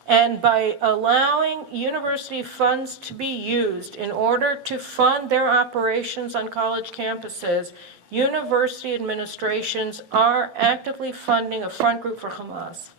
And by allowing university funds to be used in order to fund their operations on college campuses, university administrations are actively funding a front group for Hamas.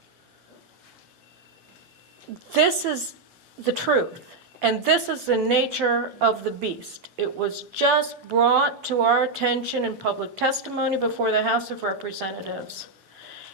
This is the truth, and this is the nature of the beast. It was just brought to our attention in public testimony before the House of Representatives.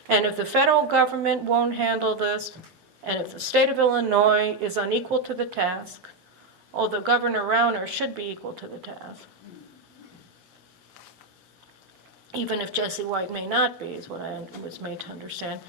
And if the federal government won't handle this, and if the state of Illinois is unequal to the task, although Governor Rauner should be equal to the task, even if Jesse White may not be, is what I was made to understand,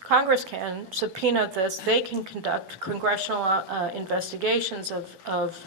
Congress can subpoena this. They can conduct congressional investigations of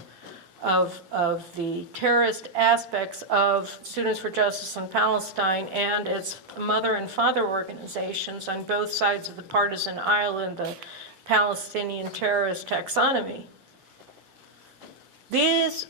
the terrorist aspects of Students for Justice in Palestine and its mother and father organizations on both sides of the partisan aisle in the Palestinian terrorist taxonomy. These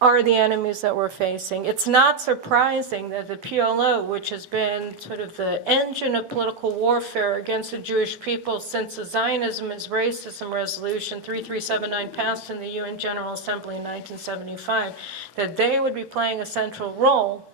are the enemies that we're facing. It's not surprising that the PLO, which has been sort of the engine of political warfare against the Jewish people since the Zionism is Racism Resolution 3379 passed in the UN General Assembly in 1975, that they would be playing a central role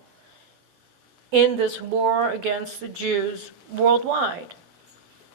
in this war against the Jews worldwide.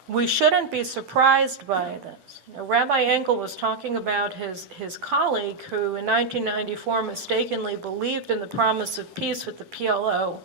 We shouldn't be surprised by this. Rabbi Engel was talking about his colleague who in 1994 mistakenly believed in the promise of peace with the PLO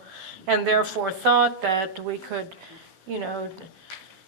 and therefore thought that we could,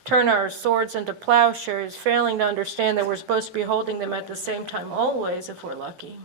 turn our swords into plowshares, failing to understand that we're supposed to be holding them at the same time always if we're lucky.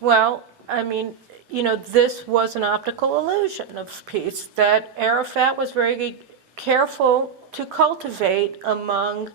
Well, this was an optical illusion of peace that Arafat was very careful to cultivate among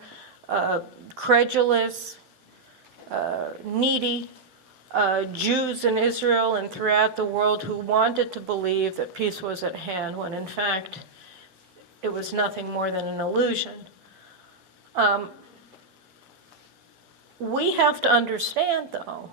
credulous, needy Jews in Israel and throughout the world who wanted to believe that peace was at hand, when in fact it was nothing more than an illusion. We have to understand, though,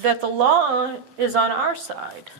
that the law is on our side,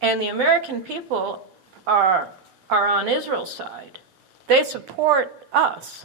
and the American people are on Israel's side. They support us.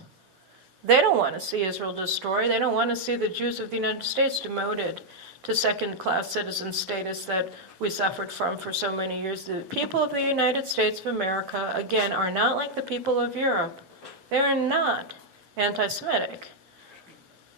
They don't want to see Israel destroyed. They don't want to see the Jews of the United States demoted to second-class citizen status that we suffered from for so many years. The people of the United States of America, again, are not like the people of Europe. They are not anti-Semitic.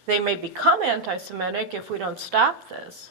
They may become anti-Semitic if we don't stop this.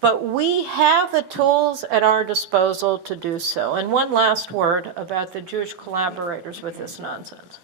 But we have the tools at our disposal to do so. And one last word about the Jewish collaborators with this nonsense.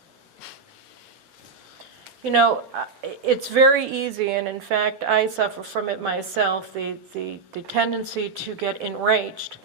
It's very easy, and in fact, I suffer from it myself, the tendency to get enraged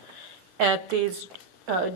at these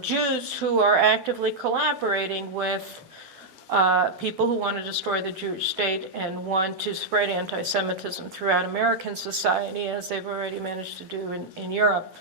Jews who are actively collaborating with people who want to destroy the Jewish state and want to spread anti-Semitism throughout American society, as they've already managed to do in Europe.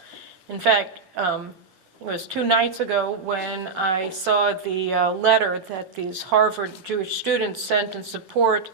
In fact, it was 2 nights ago when I saw the letter that these Harvard Jewish students sent in support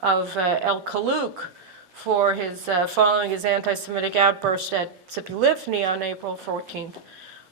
of El Kaluk for his following his anti-Semitic outburst at Tzipi Livni on April 14th.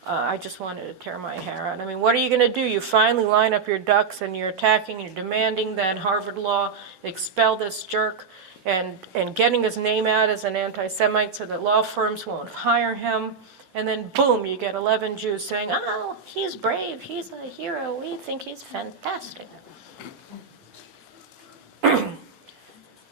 I just wanted to tear my hair out. I mean, what are you going to do? You finally line up your ducks and you're attacking, you're demanding that Harvard Law expel this jerk and getting his name out as an anti-Semite so that law firms won't hire him. And then, boom, you get 11 Jews saying, oh, he's brave, he's a hero, we think he's fantastic.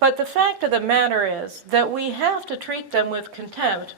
But the fact of the matter is that we have to treat them with contempt,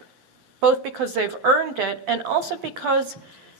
both because they've earned it and also because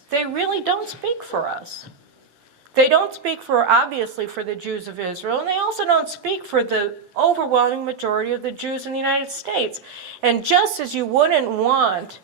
they really don't speak for us. They don't speak for, obviously, for the Jews of Israel, and they also don't speak for the overwhelming majority of the Jews in the United States. And just as you wouldn't want,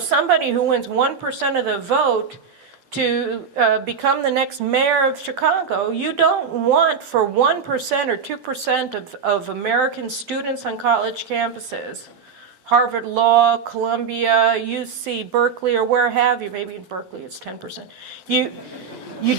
somebody who wins 1% of the vote to become the next mayor of Chicago, you don't want for 1% or 2% of American students on college campuses, Harvard Law, Columbia, UC, Berkeley, or where have you, maybe in Berkeley it's 10%. You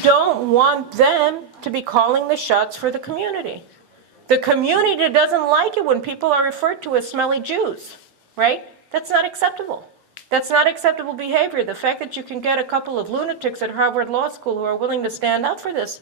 don't want them to be calling the shots for the community. The community doesn't like it when people are referred to as smelly Jews, right? That's not acceptable. That's not acceptable behavior. The fact that you can get a couple of lunatics at Harvard Law School who are willing to stand up for this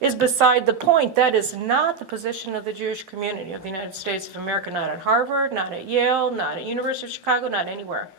is beside the point. That is not the position of the Jewish community of the United States of America, not at Harvard, not at Yale, not at University of Chicago, not anywhere.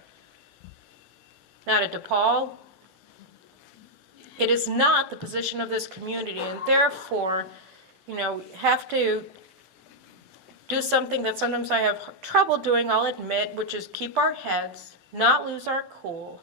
Not at DePaul. It is not the position of this community, and therefore, have to do something that sometimes I have trouble doing, I'll admit, which is keep our heads, not lose our cool,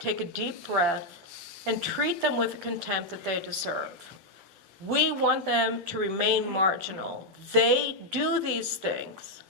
take a deep breath, and treat them with the contempt that they deserve. We want them to remain marginal. They do these things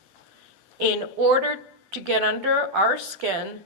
in order to get under our skin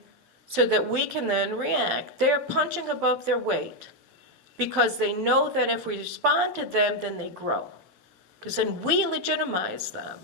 so that we can then react. They're punching above their weight because they know that if we respond to them, then they grow. Because then we legitimize them.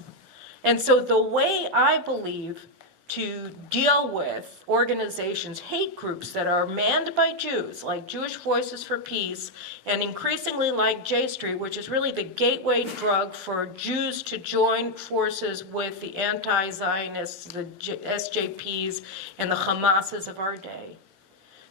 And so the way I believe to deal with organizations, hate groups that are manned by Jews, like Jewish Voices for Peace, and increasingly like J Street, which is really the gateway drug for Jews to join forces with the anti-Zionists, the SJPs, and the Hamases of our day.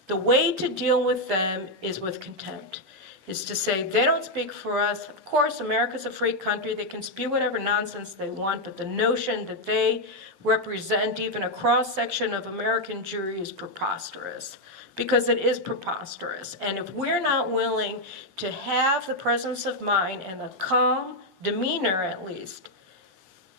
The way to deal with them is with contempt, is to say they don't speak for us. Of course, America's a free country. They can spew whatever nonsense they want, but the notion that they represent even a cross-section of American Jewry is preposterous, because it is preposterous. And if we're not willing to have the presence of mind and the calm demeanor, at least,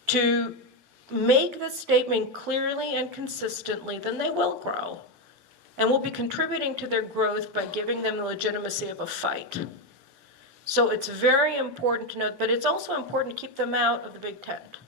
to make this statement clearly and consistently, then they will grow. And we'll be contributing to their growth by giving them the legitimacy of a fight. So it's very important to note, but it's also important to keep them out of the big tent,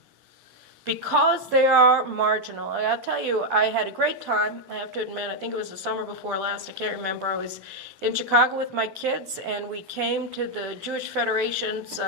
because they are marginal. I'll tell you, I had a great time, I have to admit. I think it was the summer before last, I can't remember. I was in Chicago with my kids, and we came to the Jewish Federation's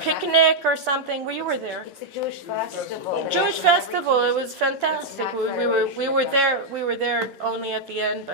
picnic or something. Well, you were there. It's a Jewish festival. Jewish festival. It was fantastic. We were there only at the end,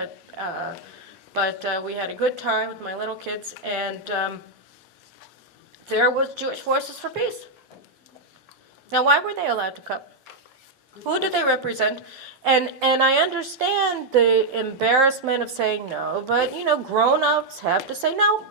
but we had a good time with my little kids, and there was Jewish Voices for Peace. Now, why were they allowed to come? Who did they represent? And I understand the embarrassment of saying no, but grown-ups have to say no.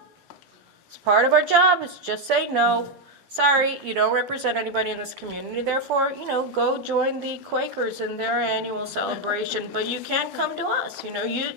It's part of our job, is just say no. Sorry, you don't represent anybody in this community, therefore, go join the Quakers in their annual celebration, but you can't come to us. You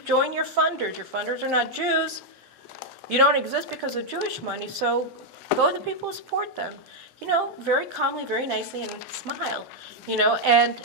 join your funders. Your funders are not Jews. You don't exist because of Jewish money, so go to the people who support them. Very calmly, very nicely, and smile. And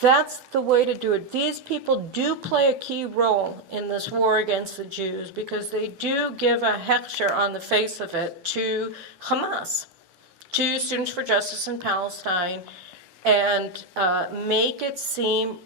that's the way to do it. These people do play a key role in this war against the Jews, because they do give a hechsher on the face of it to Hamas, to Students for Justice in Palestine, and make it seem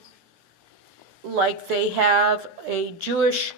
like they have a Jewish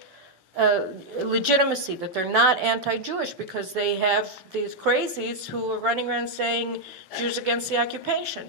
legitimacy, that they're not anti-Jewish because they have these crazies who are running around saying Jews against the occupation.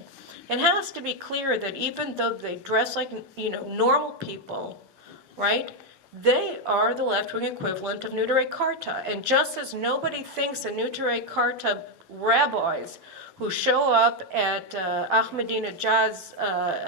It has to be clear that even though they dress like, normal people, right, they are the left-wing equivalent of Neturei Karta. And just as nobody thinks the Neturei Karta rabbis who show up at Ahmadinejad's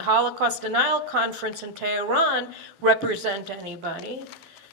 Holocaust denial conference in Tehran represent anybody,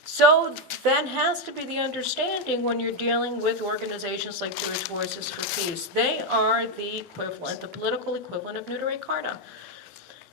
so that has to be the understanding when you're dealing with organizations like Jewish Voices for Peace. They are the equivalent, the political equivalent of Neturei Karta.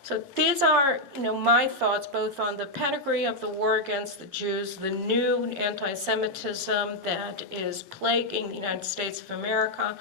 So these are, my thoughts both on the pedigree of the war against the Jews, the new anti-Semitism that is plaguing the United States of America,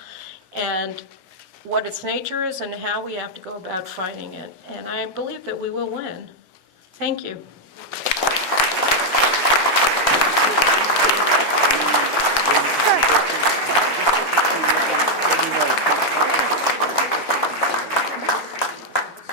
and what its nature is and how we have to go about fighting it. And I believe that we will win. Thank you.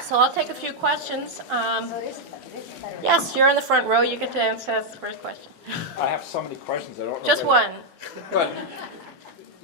So I'll take a few questions. Yes, you're in the front row. You get to answer the first question. I have so many questions. I don't know. Just one. But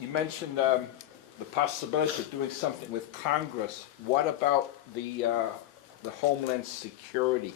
you mentioned the possibility of doing something with Congress. What about the Homeland Security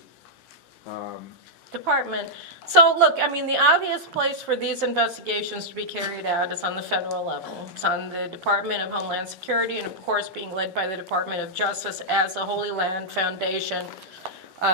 Department? So look, the obvious place for these investigations to be carried out is on the federal level. It's on the Department of Homeland Security, and of course being led by the Department of Justice as the Holy Land Foundation.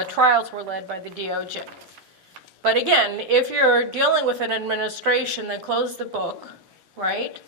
Trials were led by the DOJ. But again, if you're dealing with an administration that closed the book, right,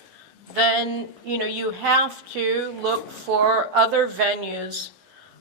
then you have to look for other venues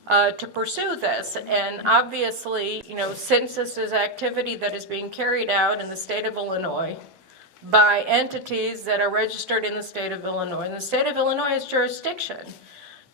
to pursue this. And obviously, since this is activity that is being carried out in the state of Illinois by entities that are registered in the state of Illinois, and the state of Illinois has jurisdiction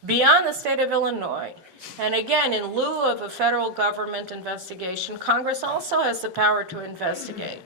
beyond the state of Illinois. And again, in lieu of a federal government investigation, Congress also has the power to investigate.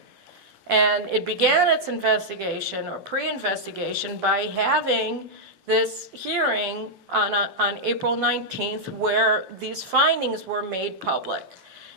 And it began its investigation or pre-investigation by having this hearing on April 19th where these findings were made public.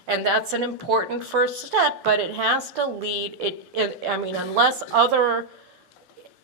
And that's an important first step, but it has to lead, unless other,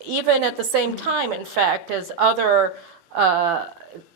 even at the same time, in fact, as other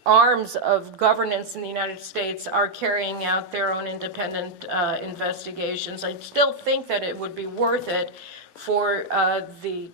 arms of governance in the United States are carrying out their own independent investigations, I still think that it would be worth it for the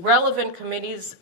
relevant committees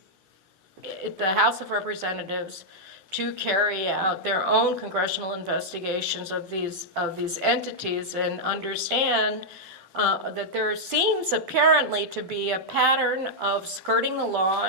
at the House of Representatives to carry out their own congressional investigations of these entities and understand that there seems apparently to be a pattern of skirting the law.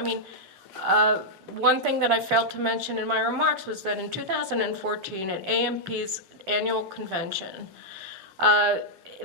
One thing that I failed to mention in my remarks was that in 2014 at AMP's annual convention,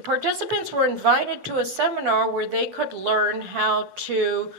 participants were invited to a seminar where they could learn how to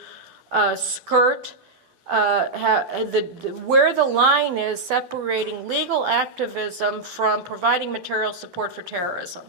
skirt where the line is separating legal activism from providing material support for terrorism.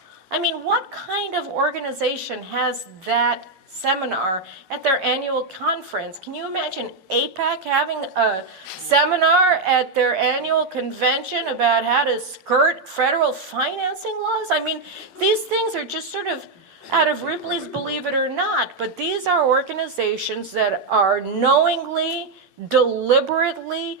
What kind of organization has that seminar at their annual conference? Can you imagine AIPAC having a seminar at their annual convention about how to skirt federal financing laws? These things are just sort of out of Ripley's Believe It or Not, but these are organizations that are knowingly, deliberately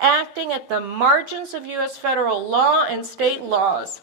acting at the margins of U.S. federal law and state laws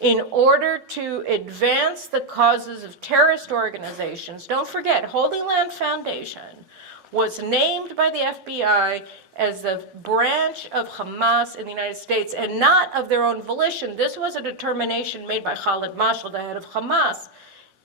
in order to advance the causes of terrorist organizations. Don't forget, Holy Land Foundation was named by the FBI as the branch of Hamas in the United States, and not of their own volition. This was a determination made by Khalid Mashal, the head of Hamas,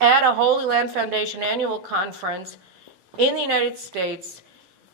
at a Holy Land Foundation annual conference in the United States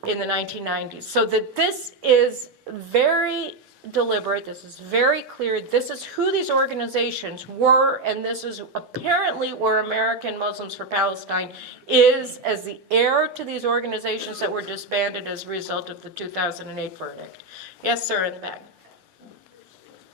in the 1990s. So that this is very deliberate, this is very clear, this is who these organizations were, and this is apparently where American Muslims for Palestine is as the heir to these organizations that were disbanded as a result of the 2008 verdict. Yes, sir, in the back.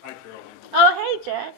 Hi, Carolyn. Oh, hey, Jack.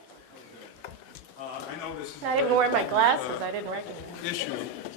I know this is I didn't wear my glasses, I didn't recognize you. issue,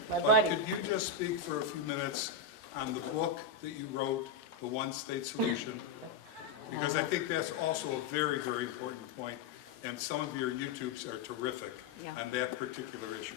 My but buddy. could you just speak for a few minutes on the book that you wrote, The One State Solution? because I think that's also a very, very important point, and some of your YouTubes are terrific on that particular issue.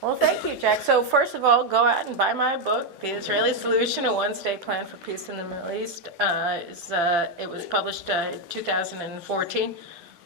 Well, thank you, Jack. So first of all, go out and buy my book, The Israeli Solution, A One-State Plan for Peace in the Middle East. It was published in 2014.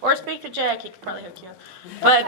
Or speak to Jack, he could probably hook you up. But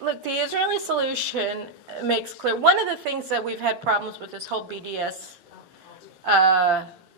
look, the Israeli solution makes clear, one of the things that we've had problems with this whole BDS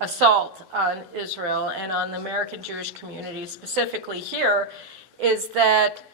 assault on Israel and on the American Jewish community, specifically here, is that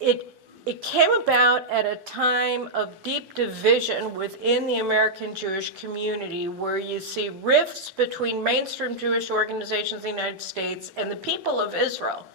it came about at a time of deep division within the American Jewish community, where you see rifts between mainstream Jewish organizations in the United States and the people of Israel,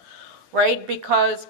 right? Because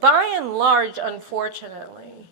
by and large, unfortunately,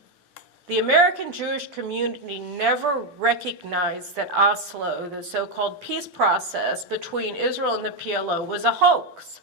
the American Jewish community never recognized that Oslo, the so-called peace process between Israel and the PLO, was a hoax.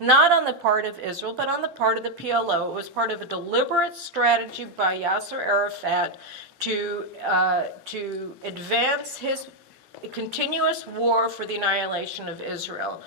Not on the part of Israel, but on the part of the PLO. It was part of a deliberate strategy by Yasser Arafat to advance his continuous war for the annihilation of Israel.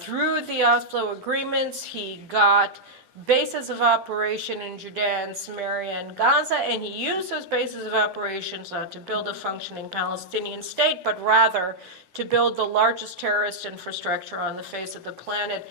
Through the Oslo agreements, he got bases of operation in Judea and Samaria and Gaza, and he used those bases of operations not to build a functioning Palestinian state, but rather to build the largest terrorist infrastructure on the face of the planet,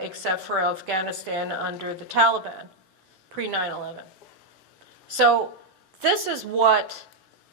except for Afghanistan under the Taliban, pre-9/11. So this is what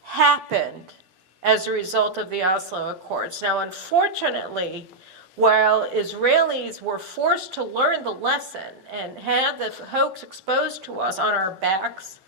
happened as a result of the Oslo Accords. Now, unfortunately, while Israelis were forced to learn the lesson and had the hoax exposed to us on our backs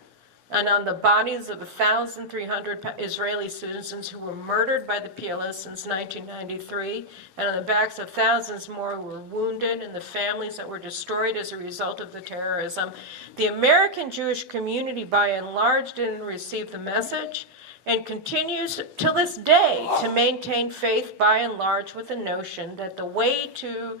and on the bodies of 1,300 Israeli citizens who were murdered by the PLO since 1993, and on the backs of thousands more who were wounded, and the families that were destroyed as a result of the terrorism, the American Jewish community, by and large, didn't receive the message, and continues to this day to maintain faith, by and large, with the notion that the way to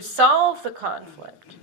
solve the conflict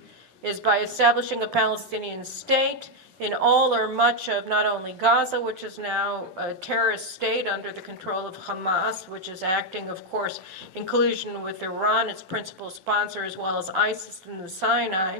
is by establishing a Palestinian state in all or much of not only Gaza, which is now a terrorist state under the control of Hamas, which is acting, of course, in collusion with Iran, its principal sponsor, as well as ISIS in the Sinai,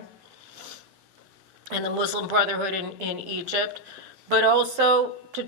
and the Muslim Brotherhood in Egypt, but also to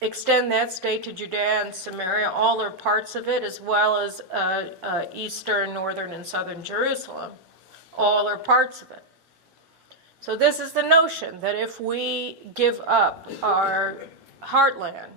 extend that state to Judea and Samaria, all or parts of it, as well as eastern, northern, and southern Jerusalem, all or parts of it. So this is the notion that if we give up our heartland,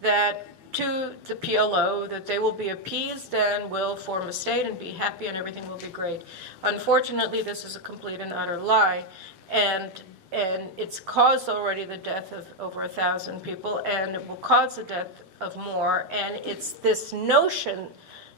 that to the PLO, that they will be appeased and will form a state and be happy and everything will be great. Unfortunately, this is a complete and utter lie, and it's caused already the death of over 1,000 people, and it will cause the death of more. And it's this notion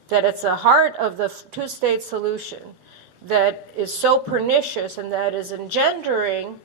that it's the heart of the two-state solution that is so pernicious and that is engendering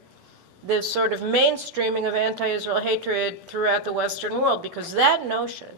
this sort of mainstreaming of anti-Israel hatred throughout the Western world, because that notion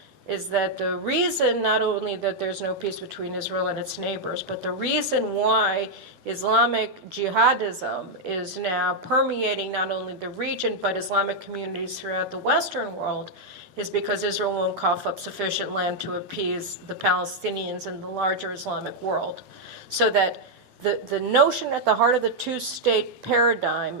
is that the reason not only that there's no peace between Israel and its neighbors, but the reason why Islamic jihadism is now permeating not only the region but Islamic communities throughout the Western world is because Israel won't cough up sufficient land to appease the Palestinians and the larger Islamic world. So that the notion at the heart of the two-state paradigm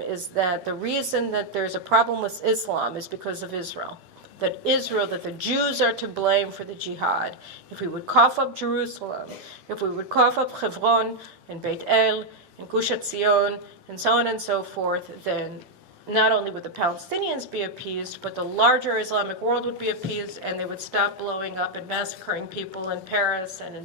is that the reason that there's a problem with Islam is because of Israel. That the Jews are to blame for the jihad. If we would cough up Jerusalem, if we would cough up Hebron and Beit El and Gush Etzion and so on and so forth, then not only would the Palestinians be appeased, but the larger Islamic world would be appeased, and they would stop blowing up and massacring people in Paris and in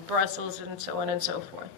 Brussels and so on and so forth.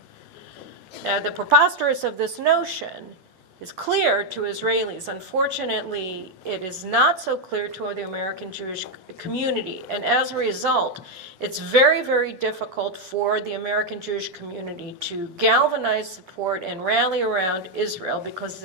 Now, the preposterous of this notion is clear to Israelis. Unfortunately, it is not so clear to the American Jewish community. And as a result, it's very, very difficult for the American Jewish community to galvanize support and rally around Israel, because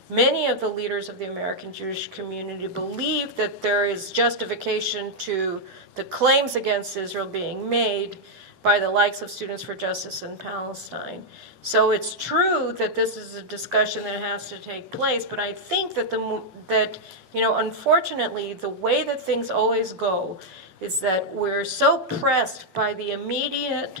many of the leaders of the American Jewish community believe that there is justification to the claims against Israel being made by the likes of Students for Justice in Palestine. So it's true that this is a discussion that has to take place, but I think that unfortunately, the way that things always go is that we're so pressed by the immediate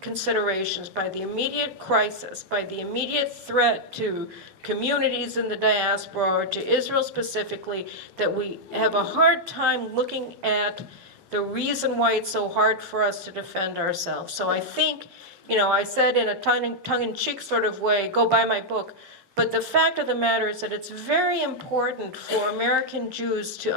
considerations, by the immediate crisis, by the immediate threat to communities in the diaspora or to Israel specifically, that we have a hard time looking at the reason why it's so hard for us to defend ourselves. So I think, I said in a tongue-in-cheek sort of way, go buy my book. But the fact of the matter is that it's very important for American Jews to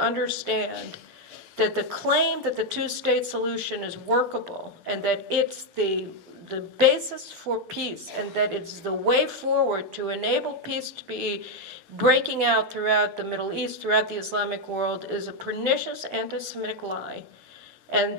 understand that the claim that the two-state solution is workable and that it's the basis for peace and that it's the way forward to enable peace to be breaking out throughout the Middle East, throughout the Islamic world, is a pernicious anti-Semitic lie. And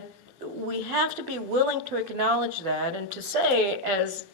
we have to be willing to acknowledge that and to say, as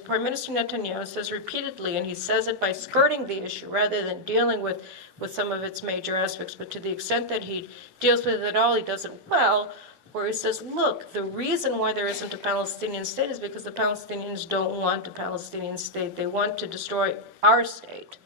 Prime Minister Netanyahu says repeatedly, and he says it by skirting the issue rather than dealing with some of its major aspects, but to the extent that he deals with it at all, he does it well, where he says, look, the reason why there isn't a Palestinian state is because the Palestinians don't want a Palestinian state. They want to destroy our state.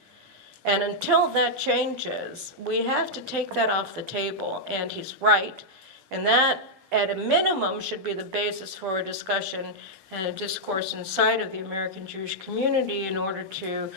And until that changes, we have to take that off the table, and he's right. And that, at a minimum, should be the basis for a discussion and a discourse inside of the American Jewish community in order to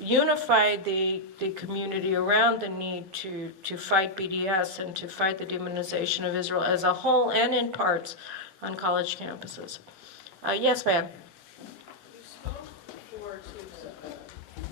unify the community around the need to fight BDS and to fight the demonization of Israel as a whole and in parts on college campuses. Yes, ma'am. You spoke before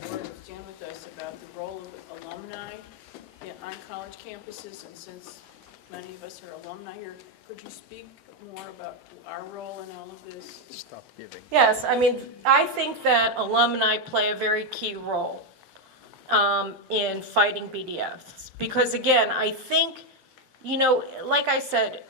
to Jan with us about the role of alumni on college campuses, and since many of us are alumni here, could you speak more about our role in all of this? Stop giving. Yes, I think that alumni play a very key role in fighting BDS. Because again, I think, like I said,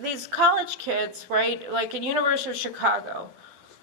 these college kids, right, like at University of Chicago,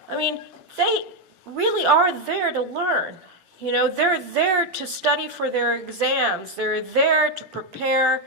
they really are there to learn. They're there to study for their exams. They're there to prepare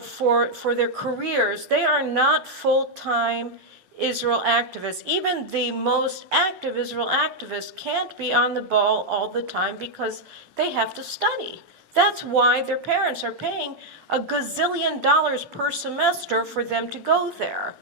for their careers. They are not full-time Israel activists. Even the most active Israel activists can't be on the ball all the time because they have to study. That's why their parents are paying a gazillion dollars per semester for them to go there,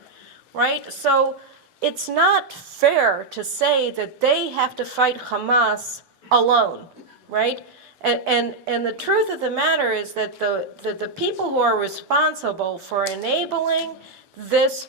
right? So it's not fair to say that they have to fight Hamas alone, right? And the truth of the matter is that the people who are responsible for enabling this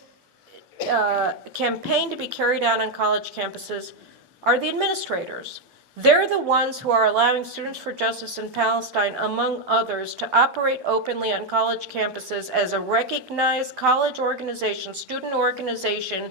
campaign to be carried out on college campuses are the administrators. They're the ones who are allowing Students for Justice in Palestine, among others, to operate openly on college campuses as a recognized college organization, student organization,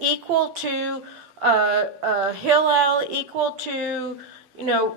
equal to Hillel, equal to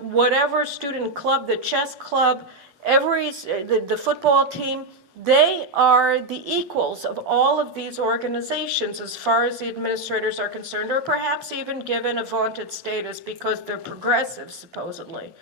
whatever student club, the chess club, the football team. They are the equals of all of these organizations as far as the administrators are concerned, or perhaps even given a vaunted status because they're progressive, supposedly.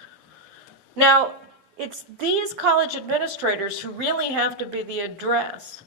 Now, it's these college administrators who really have to be the address,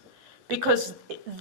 because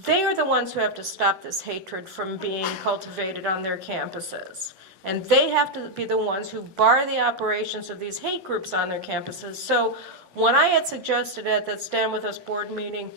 they are the ones who have to stop this hatred from being cultivated on their campuses. And they have to be the ones who bar the operations of these hate groups on their campuses. So what I had suggested at that Stand With Us board meeting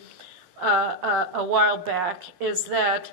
a while back is that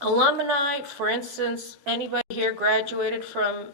alumni, for instance, anybody here graduated from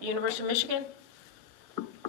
University of Michigan?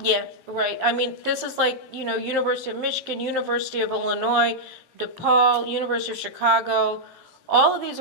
Yeah, right. This is like, University of Michigan, University of Illinois, DePaul, University of Chicago. All of these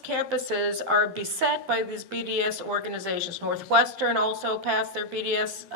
campuses are beset by these BDS organizations. Northwestern also passed their BDS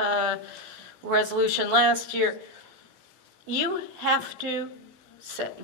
resolution last year. You have to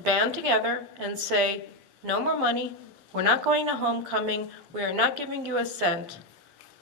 band together and say, no more money, we're not going to homecoming, we are not giving you a cent,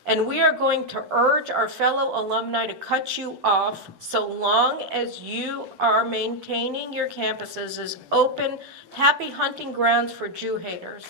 and we are going to urge our fellow alumni to cut you off so long as you are maintaining your campuses as open, happy hunting grounds for Jew haters.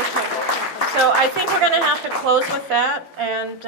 Okay. So I think we're going to have to close with that, and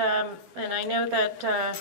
I know that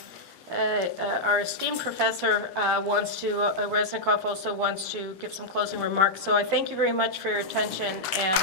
our esteemed professor wants to, Resnikoff also wants to give some closing remarks. So I thank you very much for your attention and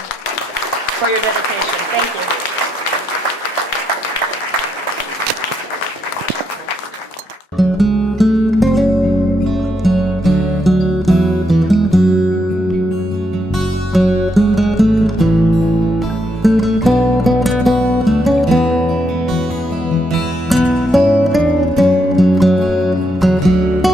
for your dedication. Thank you.